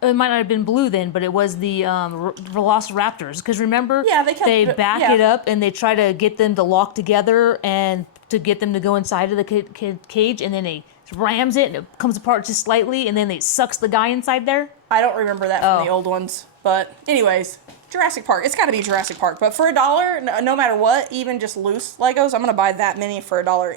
It might not have been blue then, but it was the Velociraptors. Because remember, yeah, they back it up and they try to get them to lock together and to get them to go inside of the cage, and then they rams it and it comes apart just slightly, and then it sucks the guy inside there. I don't remember that from the old ones. But anyways, Jurassic Park. It's got to be Jurassic Park. But for $1, no matter what, even just loose Legos, I'm going to buy that many for $1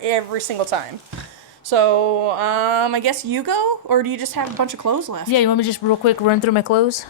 every single time. So, I guess you go? Or do you just have a bunch of clothes left? Yeah, you want me to just real quick run through my clothes?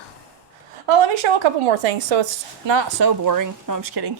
Oh, let me show a couple more things so it's not so boring. No, I'm just kidding.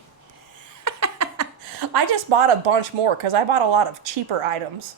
I just bought a bunch more because I bought a lot of cheaper items.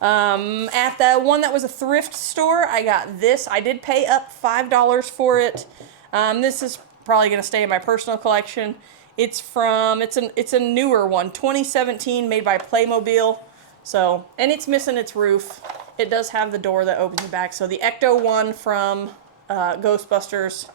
At the one that was a thrift store, I got this. I did pay up $5 for it. This is probably going to stay in my personal collection. It's a newer one, 2017, made by Playmobil. So, and it's missing its roof. It does have the door that opens back. So the Ecto one from Ghostbusters,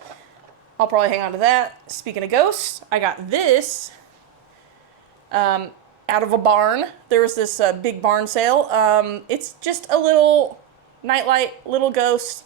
I'll probably hang on to that. Speaking of ghosts, I got this out of a barn. There was this big barn sale. It's just a little nightlight, little ghost.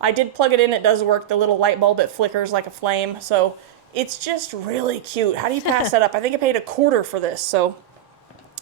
I did plug it in. It does work. The little light bulb, it flickers like a flame. So it's just really cute. How do you pass that up? I think I paid $1 for this. So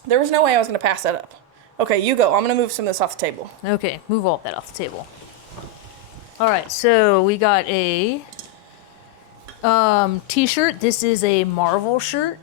there was no way I was going to pass that up. Okay, you go. I'm going to move some of this off the table. Okay, move all of that off the table. All right, so we got a t-shirt. This is a Marvel shirt.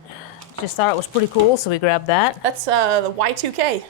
Just thought it was pretty cool, so we grabbed that. That's the Y2K.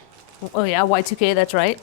Oh yeah, Y2K, that's right.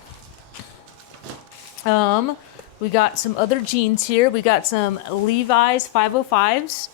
We got some other jeans here. We got some Levi's 505s.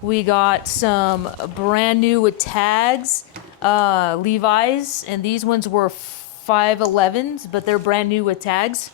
We got some brand new with tags, Levi's, and these ones were 511s, but they're brand new with tags.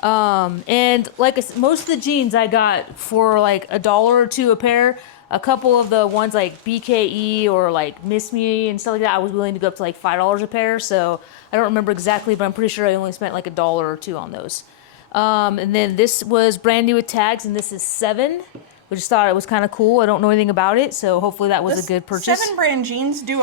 And like most of the jeans I got for like $1 or $2 a pair. A couple of the ones like BKE or like Miss Me and stuff like that, I was willing to go up to like $5 a pair. So I don't remember exactly, but I'm pretty sure I only spent like $1 or $2 on those. And then this was brand new with tags, and this is 7. We just thought it was kind of cool. I don't know anything about it, so hopefully that was a good purchase. 7 brand jeans do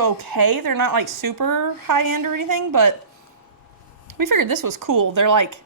okay. They're not like super high end or anything, but we figured this was cool. They're like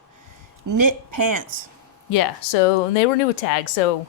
knit pants. Yeah, so and they were new with tags, so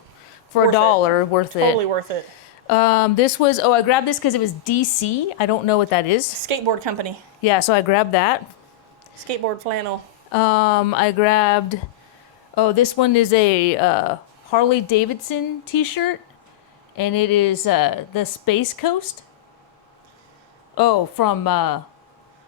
for $1, worth it. Totally worth it. This was, I grabbed this because it was DC. I don't know what that is. Skateboard company. Yeah, so I grabbed that. Skateboard flannel. I grabbed, this one is a Harley Davidson t-shirt, and it is the Space Coast. Oh, from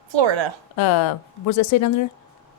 Florida. What does that say down there?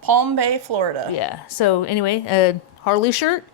Palm Bay, Florida. Yeah, so anyway, a Harley shirt.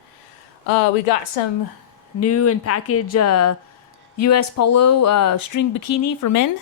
We got some new and packaged U.S. Polo string bikini for men.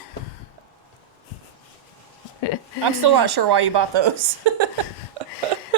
I'm still not sure why you bought those.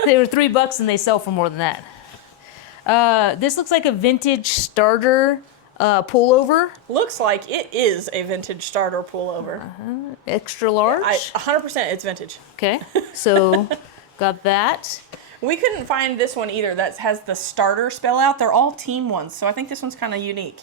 They were $3 and they sell for more than that. This looks like a vintage starter pullover. Looks like it is a vintage starter pullover. Extra large. 100% it's vintage. Okay, so got that. We couldn't find this one either that has the starter spell out. They're all team ones, so I think this one's kind of unique.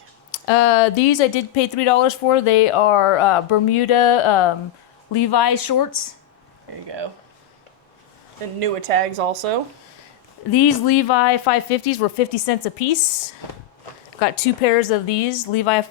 These I did pay $3 for. They are Bermuda Levi shorts. There you go. And new with tags also. These Levi 550s were 50 cents a piece. Got 2 pairs of these Levi's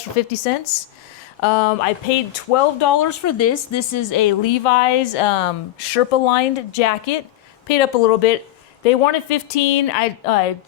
for 50 cents. I paid $12 for this. This is a Levi's Sherpa lined jacket. Paid up a little bit. They wanted 15. I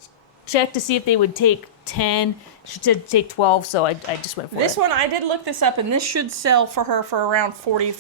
checked to see if they would take 10. She said take 12, so I just went for This it. one, I did look this up, and this should sell for her for around 40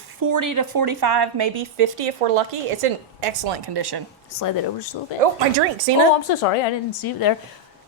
to 45, maybe 50 if we're lucky. It's in excellent condition. Slide that over just a little bit. Oh, my drink, Cena. Oh, I'm so sorry. I didn't see it there.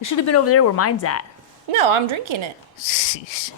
It should have been over there where mine's at. No, I'm drinking it. Sheesh.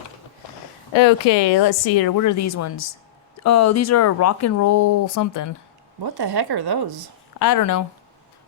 Okay, let's see here. What are these ones? Oh, these are a rock and roll something. What the heck are those? I don't know.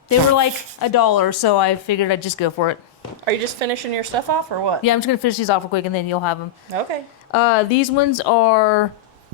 They were like $1, so I figured I'd just go for it. Are you just finishing your stuff off or what? Yeah, I'm just gonna finish these off real quick and then you'll have them. Okay. These ones are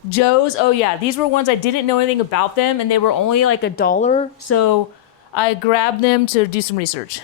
Joe's. Oh yeah, these were ones I didn't know anything about them, and they were only like $1, so I grabbed them to do some research.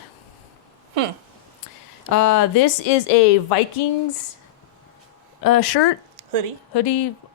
This is a Vikings shirt. Hoodie.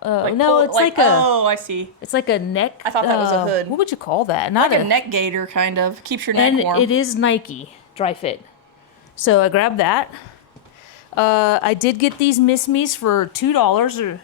No, it's like a. Oh, I see. It's like a neck. I thought that was a hood. What would you call that? Not Like a neck gaiter, kind of. Keeps your neck and warm. it is Nike dry fit. So I grabbed that. I did get these Miss Me's for $2. Or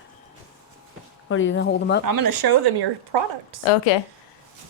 what, are you gonna hold them up? I'm going to show them your products. Okay.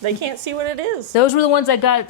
They can't see what it is. Those were the ones I got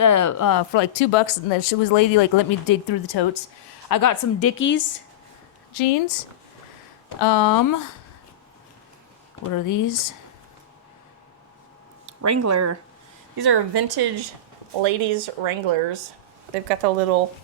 for like $2, and then she was lady like let me dig through the totes. I got some Dickies jeans. What are these? Wrangler. These are vintage ladies Wranglers. They've got the little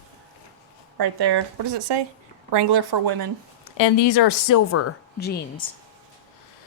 right there. What does it say? Wrangler for women. And these are silver jeans.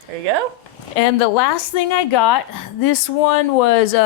There you go. And the last thing I got, this one was they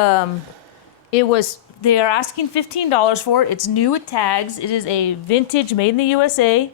are asking $15 for it. It's new with tags. It is a vintage made in the USA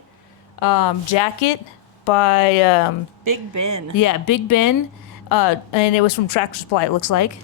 jacket by Big Ben. yeah, Big Ben. And it was from Tractor Supply, it looks like.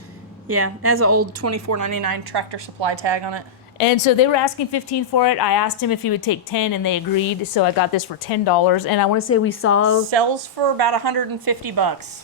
Yeah, it has an old $24.99 Tractor Supply tag on it. And so they were asking $15 for it. I asked him if he would take 10 and they agreed. So I got this for $10. And I want to say we saw Sells for about $150.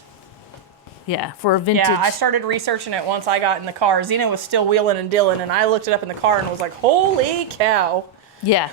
yeah, for a vintage. Yeah, I started researching it once I got in the car. Zena was still wheeling and dealing, and I looked it up in the car and was like, holy cow. Yeah.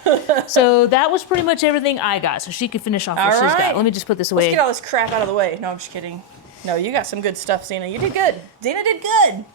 So that was pretty much everything I got. So she could finish off what she's got. right. Let me just put this Let's away. get all this crap out of the way. No, I'm just kidding. No, you got some good stuff, Zena. You did good. Zena did good.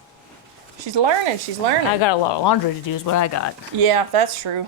She's learning. She's learning. I got a lot of laundry to do is what I got. Yeah, that's true.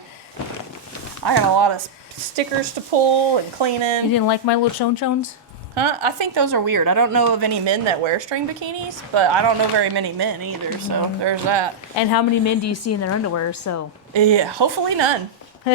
I got a lot of stickers to pull and You cleaning. didn't like my little chon-chons? Huh? I think those are weird. I don't know of any men that wear string bikinis, but I don't know very many men either, so there's that. And how many men do you see in their underwear? So Yeah, hopefully none. All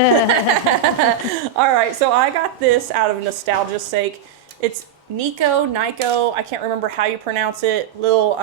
right, so I got this out of nostalgia's sake. It's Nico, I can't remember how you pronounce it, little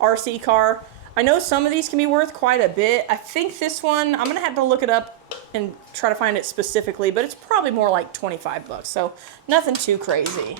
RC car. I know some of these can be worth quite a bit. I think this one, I'm gonna have to look it up and try to find it specifically, but it's probably more like 25 bucks, so nothing too crazy.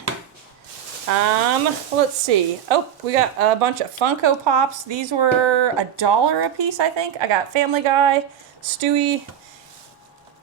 Let's see. Oh, we got a bunch of Funko Pops. These were $1 a piece, I think. I got Family Guy, Stewie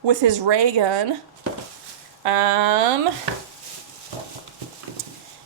with his ray gun.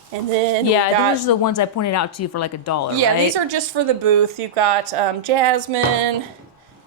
And then yeah, we got, these are the ones I pointed out to you for like $1. yeah, right? these are just for the booth. You've got Jasmine,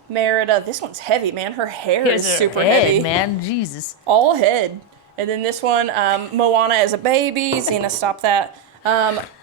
Merida. This one's heavy, man. Her hair Here's is her super head, heavy. man. Jesus. All head. And then this one, Moana as a baby. Zena, stop that.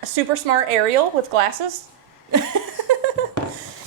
Super smart Ariel with glasses.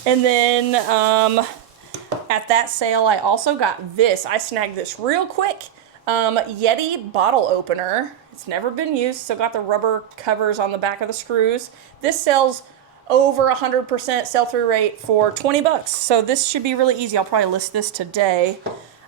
And then at that sale, I also got this. I snagged this real quick. Yeti bottle opener. It's never been used. Still got the rubber covers on the back of the screws. This sells over 100% sell-through rate for 20 bucks. So this should be really easy. I'll probably list this today.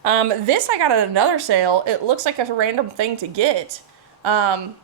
This I got at another sale. It looks like a random thing to get. I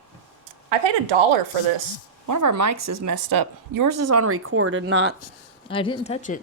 paid $1 for this. One of our mics is messed up. Yours is on record and not. I didn't touch it.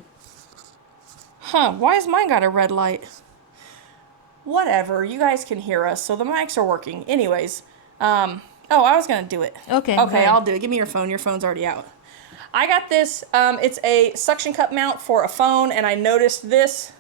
Huh, why has mine got a red light? Whatever, you guys can hear us, so the mics are working. Anyways, I was gonna do it. Okay. Okay, I'll do it. Give me your phone. Your phone's already out. I got this. It's a suction cup mount for a phone, and I noticed this.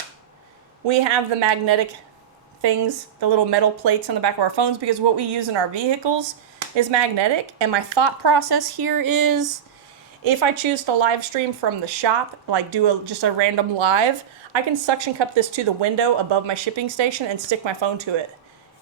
We have the magnetic things, the little metal plates on the back of our phones, because what we use in our vehicles is magnetic. And my thought process here is, if I choose to live stream from the shop, like do just a random live, I can suction cup this to the window above my shipping station and stick my phone to it.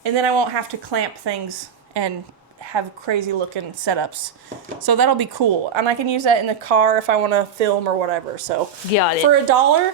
And then I won't have to clamp things and have crazy looking setups. So that'll be cool. And I can use that in the car if I want to film or whatever. So Got it. for $1,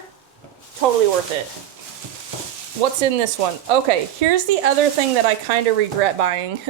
totally worth it. What's in this one? Okay, here's the other thing that I kind of regret buying.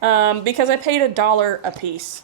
Because I paid $1 a piece.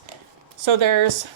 So there's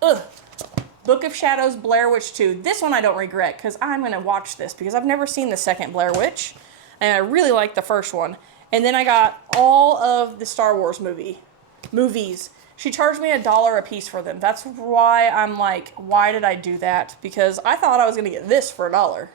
Book of Shadows, Blair Witch 2. This one I don't regret because I'm going to watch this because I've never seen the second Blair Witch. And I really like the first one. And then I got all of the Star Wars movies. She charged me $1 a piece for them. That's why I'm like, why did I do that? Because I thought I was going to get this for $1.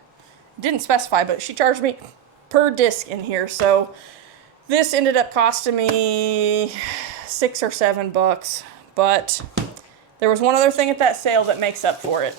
Didn't specify, but she charged me per disc in here. So this ended up costing me $6 or $7. But there was one other thing at that sale that makes up for it.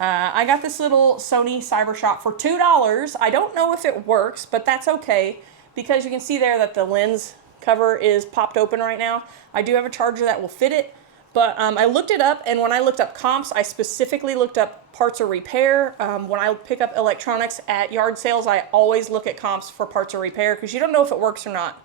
I got this little Sony Cybershot for $2. I don't know if it works, but that's okay. Because you can see there that the lens cover is popped open right now. I do have a charger that will fit it. But I looked it up, and when I looked up comps, I specifically looked up parts or repair. When I pick up electronics at yard sales, I always look at comps for parts or repair because you don't know if it works or not.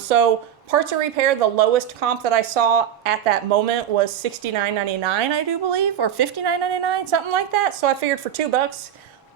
So parts or repair, the lowest comp that I saw at that moment was $69.99, I do believe, or $59.99, something like that. So I figured for $2,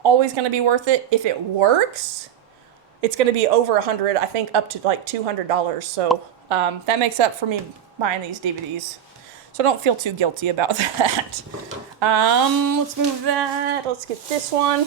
always going to be worth it. If it works, it's going to be over $100, I think up to like $200. So that makes up for me buying these DVDs. So don't feel too guilty about that. Let's move that. Let's get this one.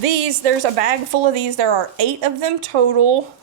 These, there's a bag full of these. There are 8 of them total.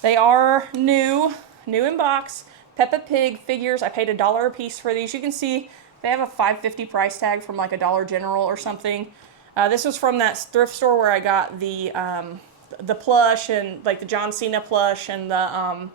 They are new in box. Peppa Pig figures. I paid $1 a piece for these. You can see they have a $5.50 price tag from like a Dollar General or something. This was from that thrift store where I got the plush and like the John Cena plush and the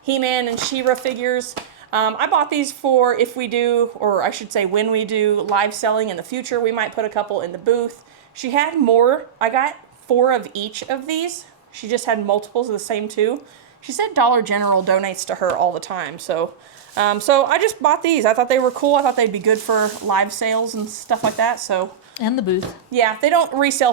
He-Man and She-Ra figures. I bought these for if we do, or I should say when we do live selling in the future, we might put a couple in the booth. She had more. I got 4 of each of these. She just had multiples of the same 2. She said Dollar General donates to her all the time. So I just bought these. I thought they were cool. I thought they'd be good for live sales and stuff like that. So And the booth. yeah, they don't resell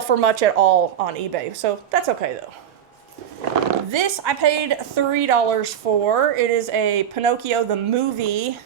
for much at all on eBay. So that's okay though. This I paid $3 for. It is a Pinocchio the movie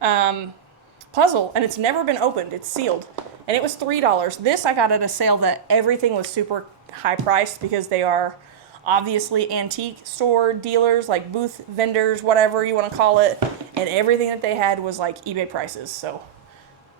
puzzle, and it's never been opened. It's sealed, and it was $3. This I got at a sale that everything was super high priced because they are obviously antique store dealers, like booth vendors, whatever you want to call it, and everything that they had was like eBay prices. So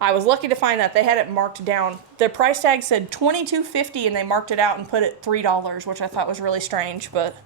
I was lucky to find that they had it marked down. The price tag said $22.50 and they marked it out and put it $3, which I thought was really strange. But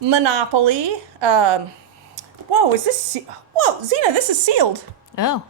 Monopoly. Whoa, Zena, this is sealed. Oh.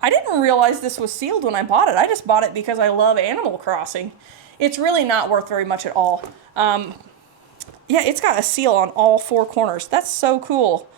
I didn't realize this was sealed when I bought it. I just bought it because I love Animal Crossing. It's really not worth very much at all. Yeah, it's got a seal on all 4 corners. That's so cool.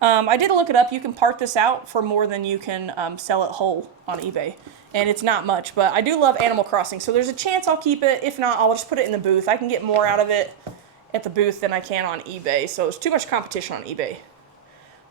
I did look it up. You can part this out for more than you can sell it whole on eBay. And it's not much, but I do love Animal Crossing. So there's a chance I'll keep it. If not, I'll just put it in the booth. I can get more out of it at the booth than I can on eBay. So there's too much competition on eBay.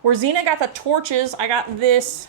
Where Xena got the torches, I got this.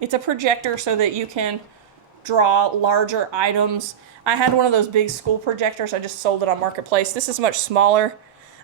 It's a projector so that you can draw larger items. I had one of those big school projectors. I just sold it on Marketplace. This is much smaller.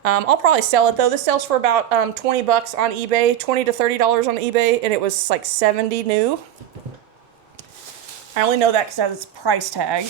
I'll probably sell it though. This sells for about $20 on eBay, $20 to $30 on eBay, and it was like $70 new. I only know that because it has its price tag.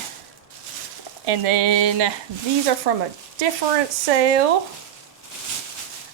And then these are from a different sale.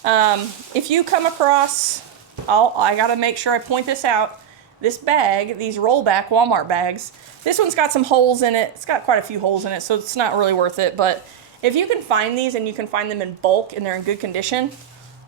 If you come across, I gotta make sure I point this out. This bag, these rollback Walmart bags, this one's got some holes in it. It's got quite a few holes in it, so it's not really worth it. But if you can find these and you can find them in bulk and they're in good condition,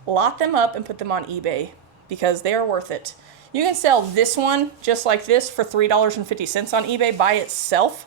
lot them up and put them on eBay because they are worth it. You can sell this one just like this for $3.50 on eBay by itself.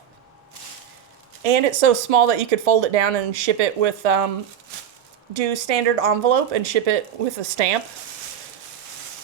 And it's so small that you could fold it down and ship it with, do standard envelope and ship it with a stamp.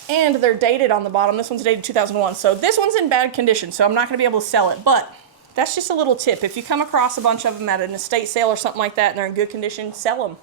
And they're dated on the bottom. This one's dated 2001. So this one's in bad condition, so I'm not going to be able to sell it. But that's just a little tip. If you come across a bunch of them at an estate sale or something like that and they're in good condition, sell them.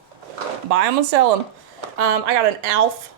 Buy them and sell them. I got an Alf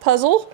puzzle.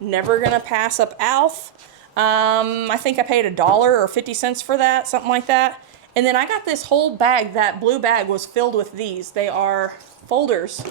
Never going to pass up Alf. I think I paid $1 or 50 cents for that, something like that. And then I got this whole bag. That blue bag was filled with these. They are folders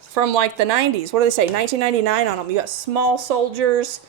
from like the 90s. What do they say? 1999 on them. You got Small Soldiers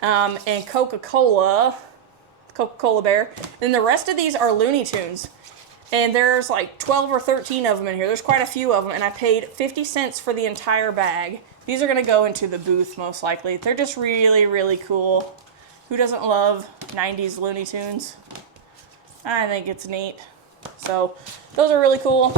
and Coca-Cola Bear. And the rest of these are Looney Tunes. And there's like 12 or 13 of them in here. There's quite a few of them. And I paid 50 cents for the entire bag. These are going to go into the booth most likely. They're just really, really cool. Who doesn't love 90s Looney Tunes? I think it's neat. So those are really cool.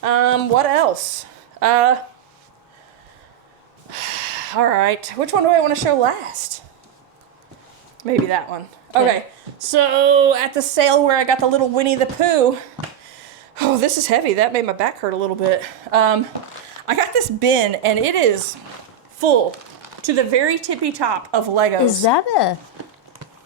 What else? All right. Which one do I want to show last? Maybe that one. Okay. So at the sale where I got the little Winnie the Pooh. Oh, this is heavy. That made my back hurt a little bit. I got this bin and it is full to the very tippy top of Legos.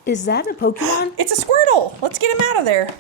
Is that a Pokemon? It's a Squirtle. Let's get him out of there.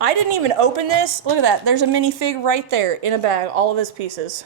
I didn't even open this. Look at that. There's a minifig right there in a bag. All of his pieces.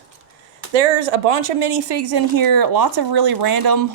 There's a bunch of minifigs in here. Lots of really random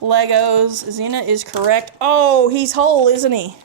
Legos. Xena is correct. Oh, he's whole, isn't he?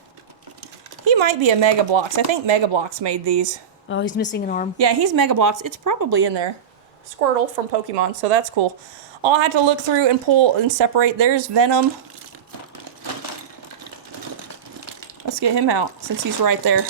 He might be a Mega Bloks. I think Mega Bloks made these. Oh, he's missing an arm. Yeah, he's Mega Bloks. It's probably in there. Squirtle from Pokemon, so that's cool. All I had to look through and pull and separate. There's Venom. Let's get him out since he's right there.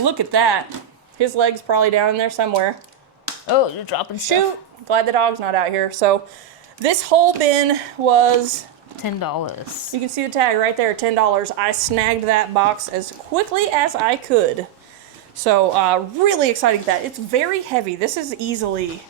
Look at that. His leg's probably down in there somewhere. Oh, you're dropping stuff. Shoot. Glad the dog's not out here. So this whole bin was $10. You can see the tag right there, $10. I snagged that box as quickly as I could. So really excited that. It's very heavy. This is easily,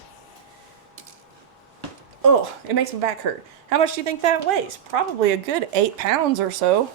oh, it makes my back hurt. How much do you think that weighs? Probably a good 8 pounds or so.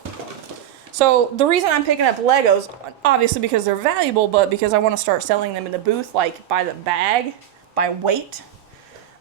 So the reason I'm picking up Legos, obviously because they're valuable, but because I want to start selling them in the booth, like by the bag, by weight,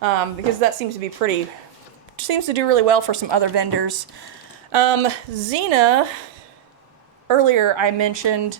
because that seems to be seems to do really well for some other vendors. Xena, earlier I mentioned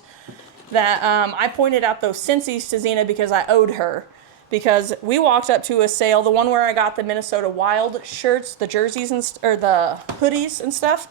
that I pointed out those Cincy's to Xena because I owed her. Because we walked up to a sale, the one where I got the Minnesota Wild shirts, the jerseys, or the hoodies and stuff.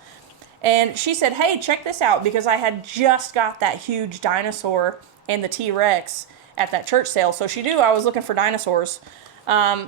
And she said, hey, check this out, because I had just got that huge dinosaur and the T-Rex at that church sale. So she knew I was looking for dinosaurs.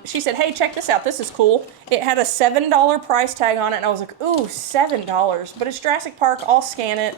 She said, hey, check this out. This is cool. It had a $7 price tag on it. And I was like, ooh, $7. But it's Jurassic Park. I'll scan it.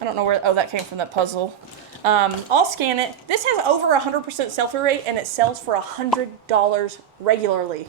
I don't know where, oh, that came from that puzzle. I'll scan it. This has over 100% sell-through rate, and it sells for $100 regularly.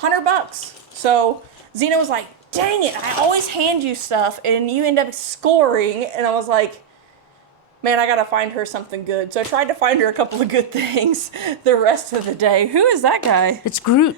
$100. So Xena was like, dang it, I always hand you stuff, and you end up scoring. And I was like, man, I gotta find her something good. So I tried to find her a couple of good things the rest of the day. Who is that guy? It's Groot.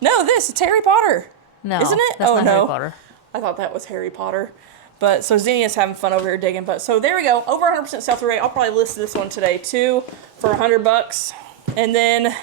No, it's Harry Potter. No, isn't it? That's oh not no, Harry Potter. I thought that was Harry Potter. But so Xenia's having fun over here digging. But so there we go, over 100% sell-through rate. I'll probably list this one today too for $100. And then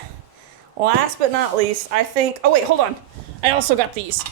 last but not least, I think. Oh wait, hold on. I also got these.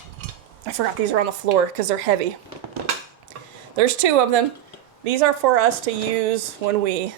I forgot these are on the floor because they're heavy. There's 2 of them. These are for us to use when we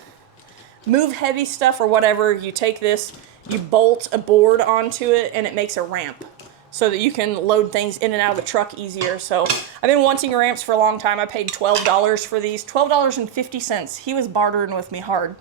move heavy stuff or whatever. You take this, you bolt a board onto it, and it makes a ramp so that you can load things in and out of the truck easier. So I've been wanting ramps for a long time. I paid $12 for these, $12.50. He was bartering with me hard.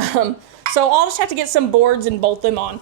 So I'll just have to get some boards and bolt them on,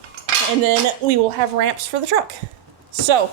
and then we will have ramps for the truck. So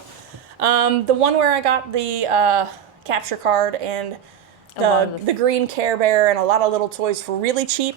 the one where I got the capture card and the green Care Bear and a lot of little toys for really cheap,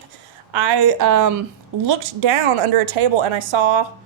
I looked down under a table and I saw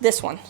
this one.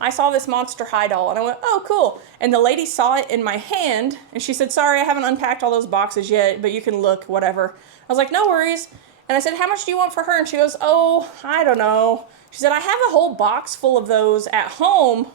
I saw this Monster High doll and I went, oh, cool. And the lady saw it in my hand and she said, sorry, I haven't unpacked all those boxes yet, but you can look, whatever. I was like, no worries. And I said, how much do you want for her? And she goes, oh, I don't know. She said, I have a whole box full of those at home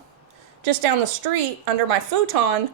just down the street under my futon.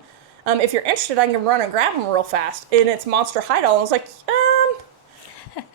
If you're interested, I can run and grab them real fast. And it's Monster High doll. And I was like,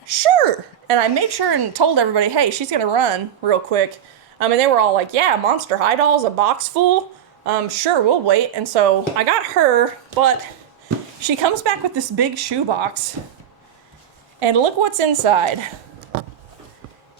sure. And I made sure and told everybody, hey, she's going to run real quick. And they were all like, yeah, Monster High doll's a box full. Sure, we'll wait. And so I got her, but she comes back with this big shoe box. And look what's inside.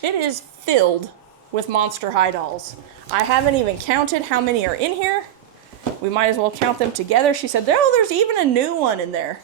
It is filled with Monster High dolls. I haven't even counted how many are in here. we might as well count them together. She said, oh, there's even a new one in there.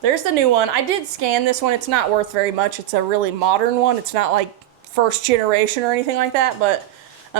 There's the new one. I did scan this one. It's not worth very much. It's a really modern one. It's not like first generation or anything like that, but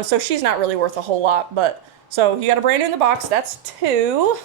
so she's not really worth a whole lot. But so you got a brand new in the box. That's 2.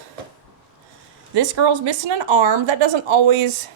This girl's missing an arm. That's not always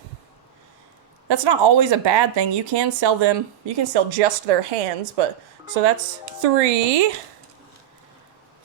a bad thing. You can sell them. You can sell just their hands, but so that's 3,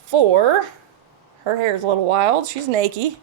4. Her hair's a little wild. She's naked.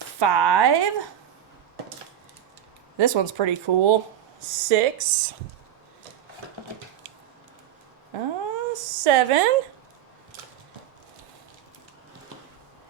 5. This one's pretty cool. 6. 7.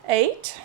8.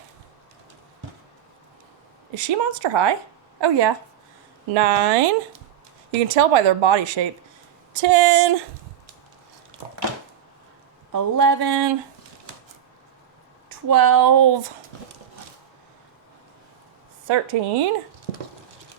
Is she Monster High? Oh, yeah. 9. You can tell by their body shape. 10. 11. 12. 13.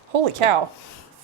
Holy cow.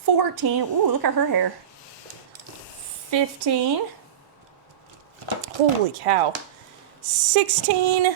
14. Ooh, look at her hair. 15. Holy cow. 16.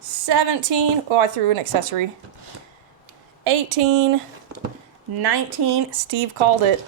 17. Oh, I threw an accessory. 18. 19. Steve called it.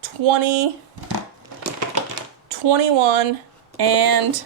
20. 21. And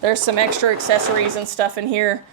there's some extra accessories and stuff in here.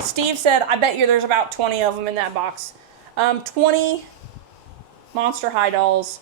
Steve said, I bet you there's about 20 of them in that box. 20 Monster High dolls.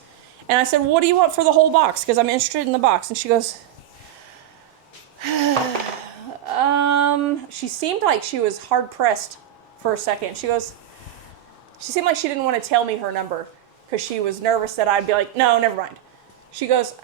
And I said, what do you want for the whole box? Because I'm interested in the box. And she goes, she seemed like she was hard pressed for a second. She seemed like she didn't want to tell me her number because she was nervous that I'd be like, no, never mind. She goes,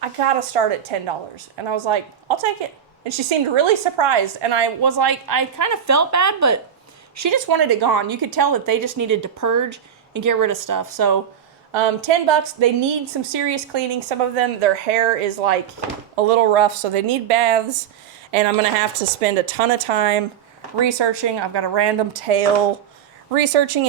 I gotta start at $10. And I was like, I'll take it. And she seemed really surprised. And I was like, I kind of felt bad, but she just wanted it gone. You could tell that they just needed to purge and get rid of stuff. So $10. They need some serious cleaning. Some of them, their hair is like a little rough, so they need baths. And I'm gonna have to spend a ton of time researching. I've got a random tail, researching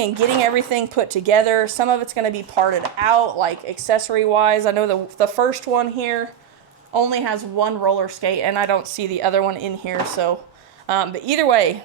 and getting everything put together. Some of it's gonna be parted out, like accessory wise. I know the first one here only has one roller skate, and I don't see the other one in here. So, but either way,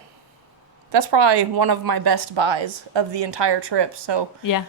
that's probably one of my best buys of the entire trip. So yeah.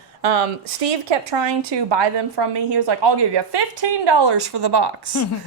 Steve kept trying to buy them from me. He was like, I'll give you $15 for the box. And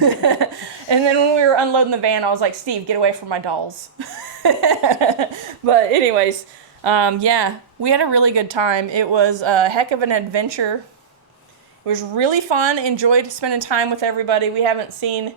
then when we were unloading the van, I was like, Steve, get away from my dolls. But anyways, yeah, we had a really good time. It was a heck of an adventure. It was really fun. Enjoyed spending time with everybody. We haven't seen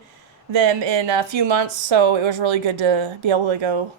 them in a few months, so it was really good to be able to go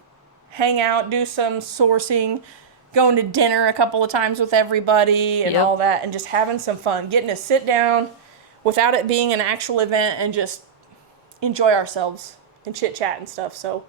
hang out, do some sourcing, going to dinner a couple of times with everybody and all that, and just having some fun, getting to sit down without it being an actual event and just enjoy ourselves and chit chat and stuff. So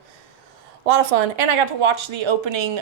a lot of fun. And I got to watch the opening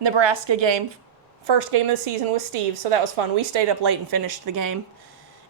Nebraska game, first game of the season with Steve, so that was fun. We stayed up late and finished the game.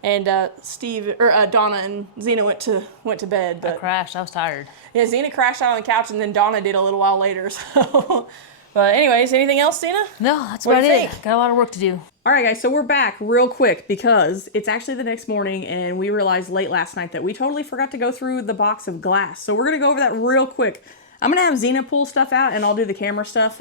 And Donna and Zena went to bed. But I crashed. I was tired. Yeah, Zena crashed out on the couch, and then Donna did a little while later. So, but anyways, anything else, Zena? No, that's What about do you it. think? Got a lot of work to do. All right, guys, so we're back real quick because it's actually the next morning, and we realized late last night that we totally forgot to go through the box of glass. So we're going to go over that real quick. I'm going to have Zena pull stuff out, and I'll do the camera stuff.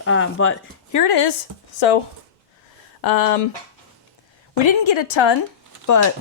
But here it is. So we didn't get a ton, but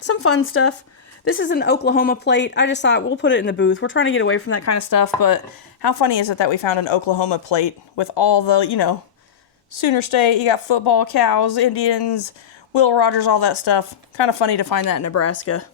some fun stuff. This is an Oklahoma plate. I just thought we'll put it in the booth. We're trying to get away from that kind of stuff, but how funny is it that we found an Oklahoma plate with all the, Sooner State, you got football, cows, Indians, Will Rogers, all that stuff. Kind of funny to find that in Nebraska.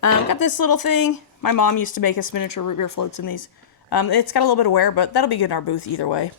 Got this little thing. My mom used to make us miniature root beer floats in these. It's got a little bit of wear, but that'll be good in our booth either way.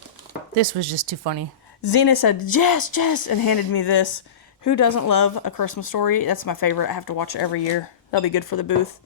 This was just too funny. Zena said, Jess, and handed me this. Who doesn't love A Christmas Story? That's my favorite. I have to watch it every year. That'll be good for the booth.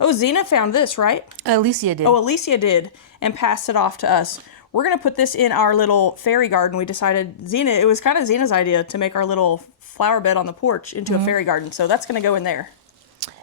Oh, Zena found this, right? Alicia did. Oh, Alicia did, and passed it off to us. We're going to put this in our little fairy garden. We decided, it was kind of Zena's idea to make our little flower bed on the porch into a fairy garden. So that's going to go in there.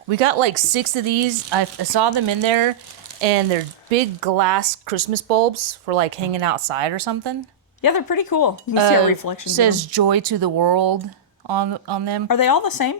We got like 6 of these. I saw them in there, and they're big glass Christmas bulbs for like hanging outside or something. Yeah, they're pretty cool. You can see our reflections. Says "Joy to the World" on them. Are they all the same?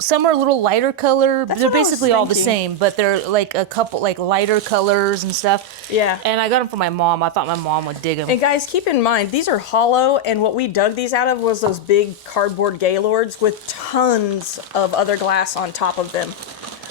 Some are a little lighter color, but That's they're what I was basically all the thinking. same, but they're like a couple like lighter colors and stuff. Yeah. And I got them for my mom. I thought my mom would dig them. And guys, keep in mind, these are hollow, and what we dug these out of was those big cardboard Gaylords with tons of other glass on top of them.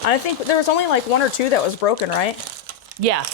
And I think there was only like 1 or 2 that was broken, right? Yeah.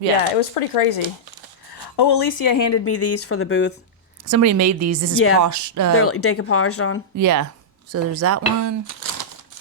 Yeah, it was pretty crazy. Oh, Alicia handed me these for the booth. Somebody made these. This is posh. They're like decoupaged on. Yeah. So there's that one.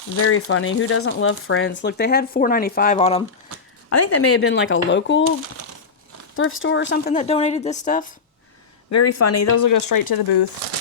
Very funny. Who doesn't love Friends? Look, they had $4.95 on them. I think that may have been like a local thrift store or something that donated this stuff. Very funny. Those will go straight to the booth.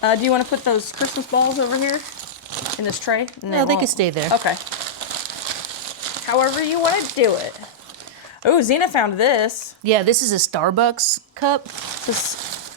Do you want to put those Christmas balls over here in this tray? No, they can stay there. Okay. However you want to do it. Oh, Xena found this. Yeah, this is a Starbucks cup. It's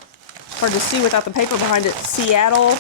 hard to see without the paper behind it. Seattle.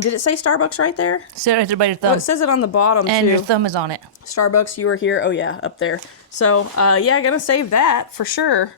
Did it say Starbucks right there? So right there by your thumb. Oh, it says it on the bottom and too. your thumb is on it. Starbucks, you were here. Oh yeah, up there. So yeah, gonna save that for sure.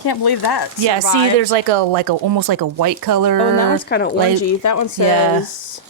Can't believe that. Yeah, see, survived. there's like a almost like a white color. Oh, and that one's kind of orangey. Like, That one says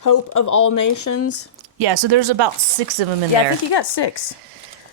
Hope of All Nations. yeah, so there's about 6 of them in Yeah, there. I think you got 6.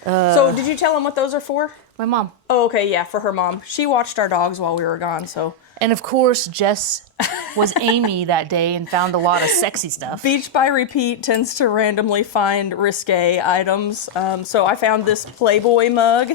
So did you tell them what those are for? My mom. Oh, okay, yeah, for her mom. She watched our dogs while we were gone, so. And of course, Jess was Amy that day and found a lot of sexy stuff. Beach by Repeat tends to randomly find risque items. So I found this Playboy mug.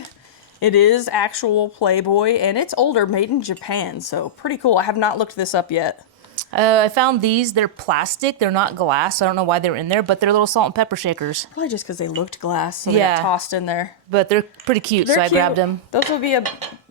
It is actual Playboy, and it's older, made in Japan, so pretty cool. I have not looked this up yet. I found these. They're plastic. They're not glass. So I don't know why they're in there, but they're little salt and pepper shakers. Probably just because they looked glass, so they Yeah. got tossed in there. But they're pretty cute, They're so I cute. grabbed them. Those would be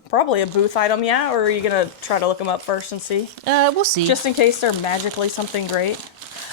probably a booth item, yeah? Or are you going to try to look them up first and see? We'll see. Just in case they're magically something great.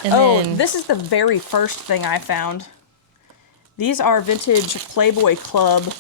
and Oh, then, this is the very first thing I found. These are vintage Playboy Club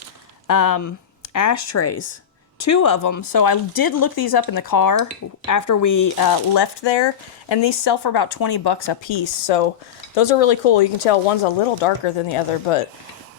ashtrays. 2 of them. So I did look these up in the car after we left there, and these sell for about $20 a piece. So those are really cool. You can tell one's a little darker than the other, but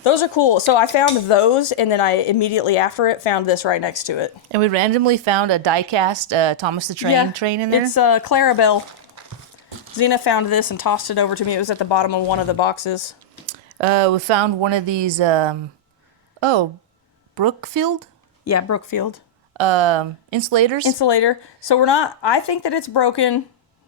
those are cool. So I found those, and then I immediately after it found this right next to it. and we randomly found a die-cast Thomas the Train in there. It's Clarabelle. Xena found this and tossed it over to me. It was at the bottom of one of the boxes. We found one of these, Brookfield Yeah, Brookfield. insulators. Insulator. So I think that it's broken.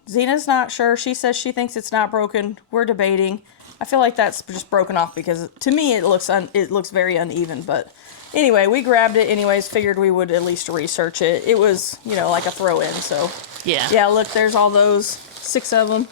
Xena's not sure. She says she thinks it's not broken. We're debating. I feel like that's just broken off because to me it looks very uneven. But anyway, we grabbed it anyways. Figured we would at least research it. It was, like a throw in. So yeah. yeah, look, there's all those 6 of them.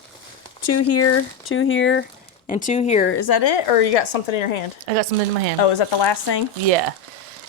2 here, 2 here, and 2 here. Is that it, or you got something in your hand? I got something in my hand. Oh, is that the last thing? Yeah.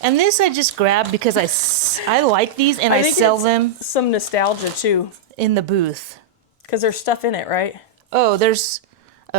And this I just grabbed because I like these and I think sell it's them some nostalgia too, in the booth. because there's stuff in it, right? Oh,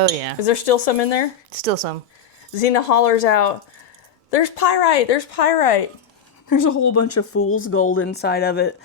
yeah. Is there still some in there? Still some. Xena hollers out, there's pyrite, there's pyrite. There's a whole bunch of fool's gold inside of it.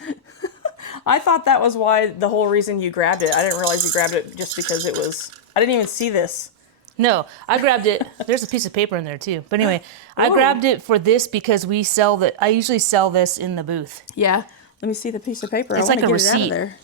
I thought that was why the whole reason you grabbed it. I didn't realize you grabbed it just because I didn't even see this. No, I grabbed it. There's a piece of paper in there too. But anyway, I Ooh. grabbed it for this because I usually sell this in the booth. Yeah. Let me see the piece of paper. It's I like want a to get it out receipt. of there.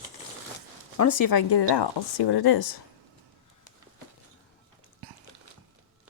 I want to see if I can get it out. Let's see what it is.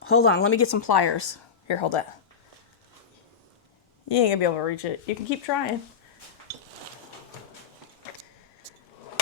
Hold on. Let me get some pliers. Here, hold that. You ain't going to be able to reach it. You can keep trying.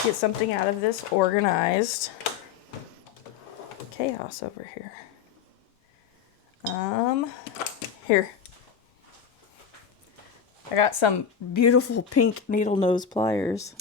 Get something out of this organized chaos over here. Here. I got some beautiful pink needle nose pliers.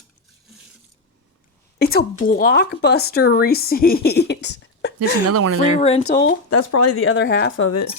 It's a Blockbuster receipt. There's another one in Free there. rental. That's probably the other half of it.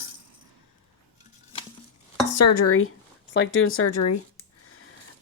Surgery. It's like doing surgery.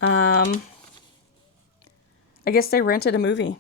I guess they rented a movie.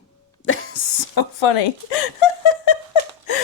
So funny.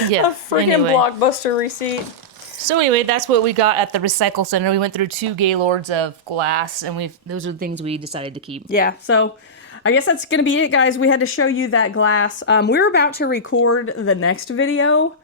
Yeah. A freaking anyway. Blockbuster receipt. So anyway, that's what we got at the recycle center. We went through 2 Gaylords of glass, and those are the things we decided to keep. Yeah, so I guess that's going to be it, guys. We had to show you that glass. We were about to record the next video.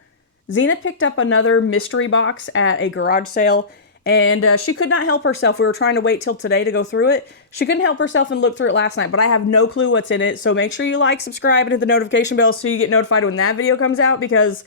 Xena picked up another mystery box at a garage sale, And she could not help herself. We were trying to wait till today to go through it. She couldn't help herself and look through it last night, but I have no clue what's in it. So make sure you like, subscribe, and hit the notification bell so you get notified when that video comes out, because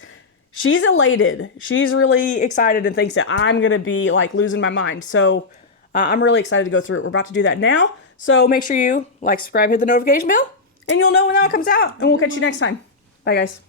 she's elated. She's really excited and thinks that I'm going to be like losing my mind. So I'm really excited to go through it. We're about to do that now. So make sure you like, subscribe, hit the notification bell, and you'll know when that comes out. And we'll catch you next time. Bye, guys.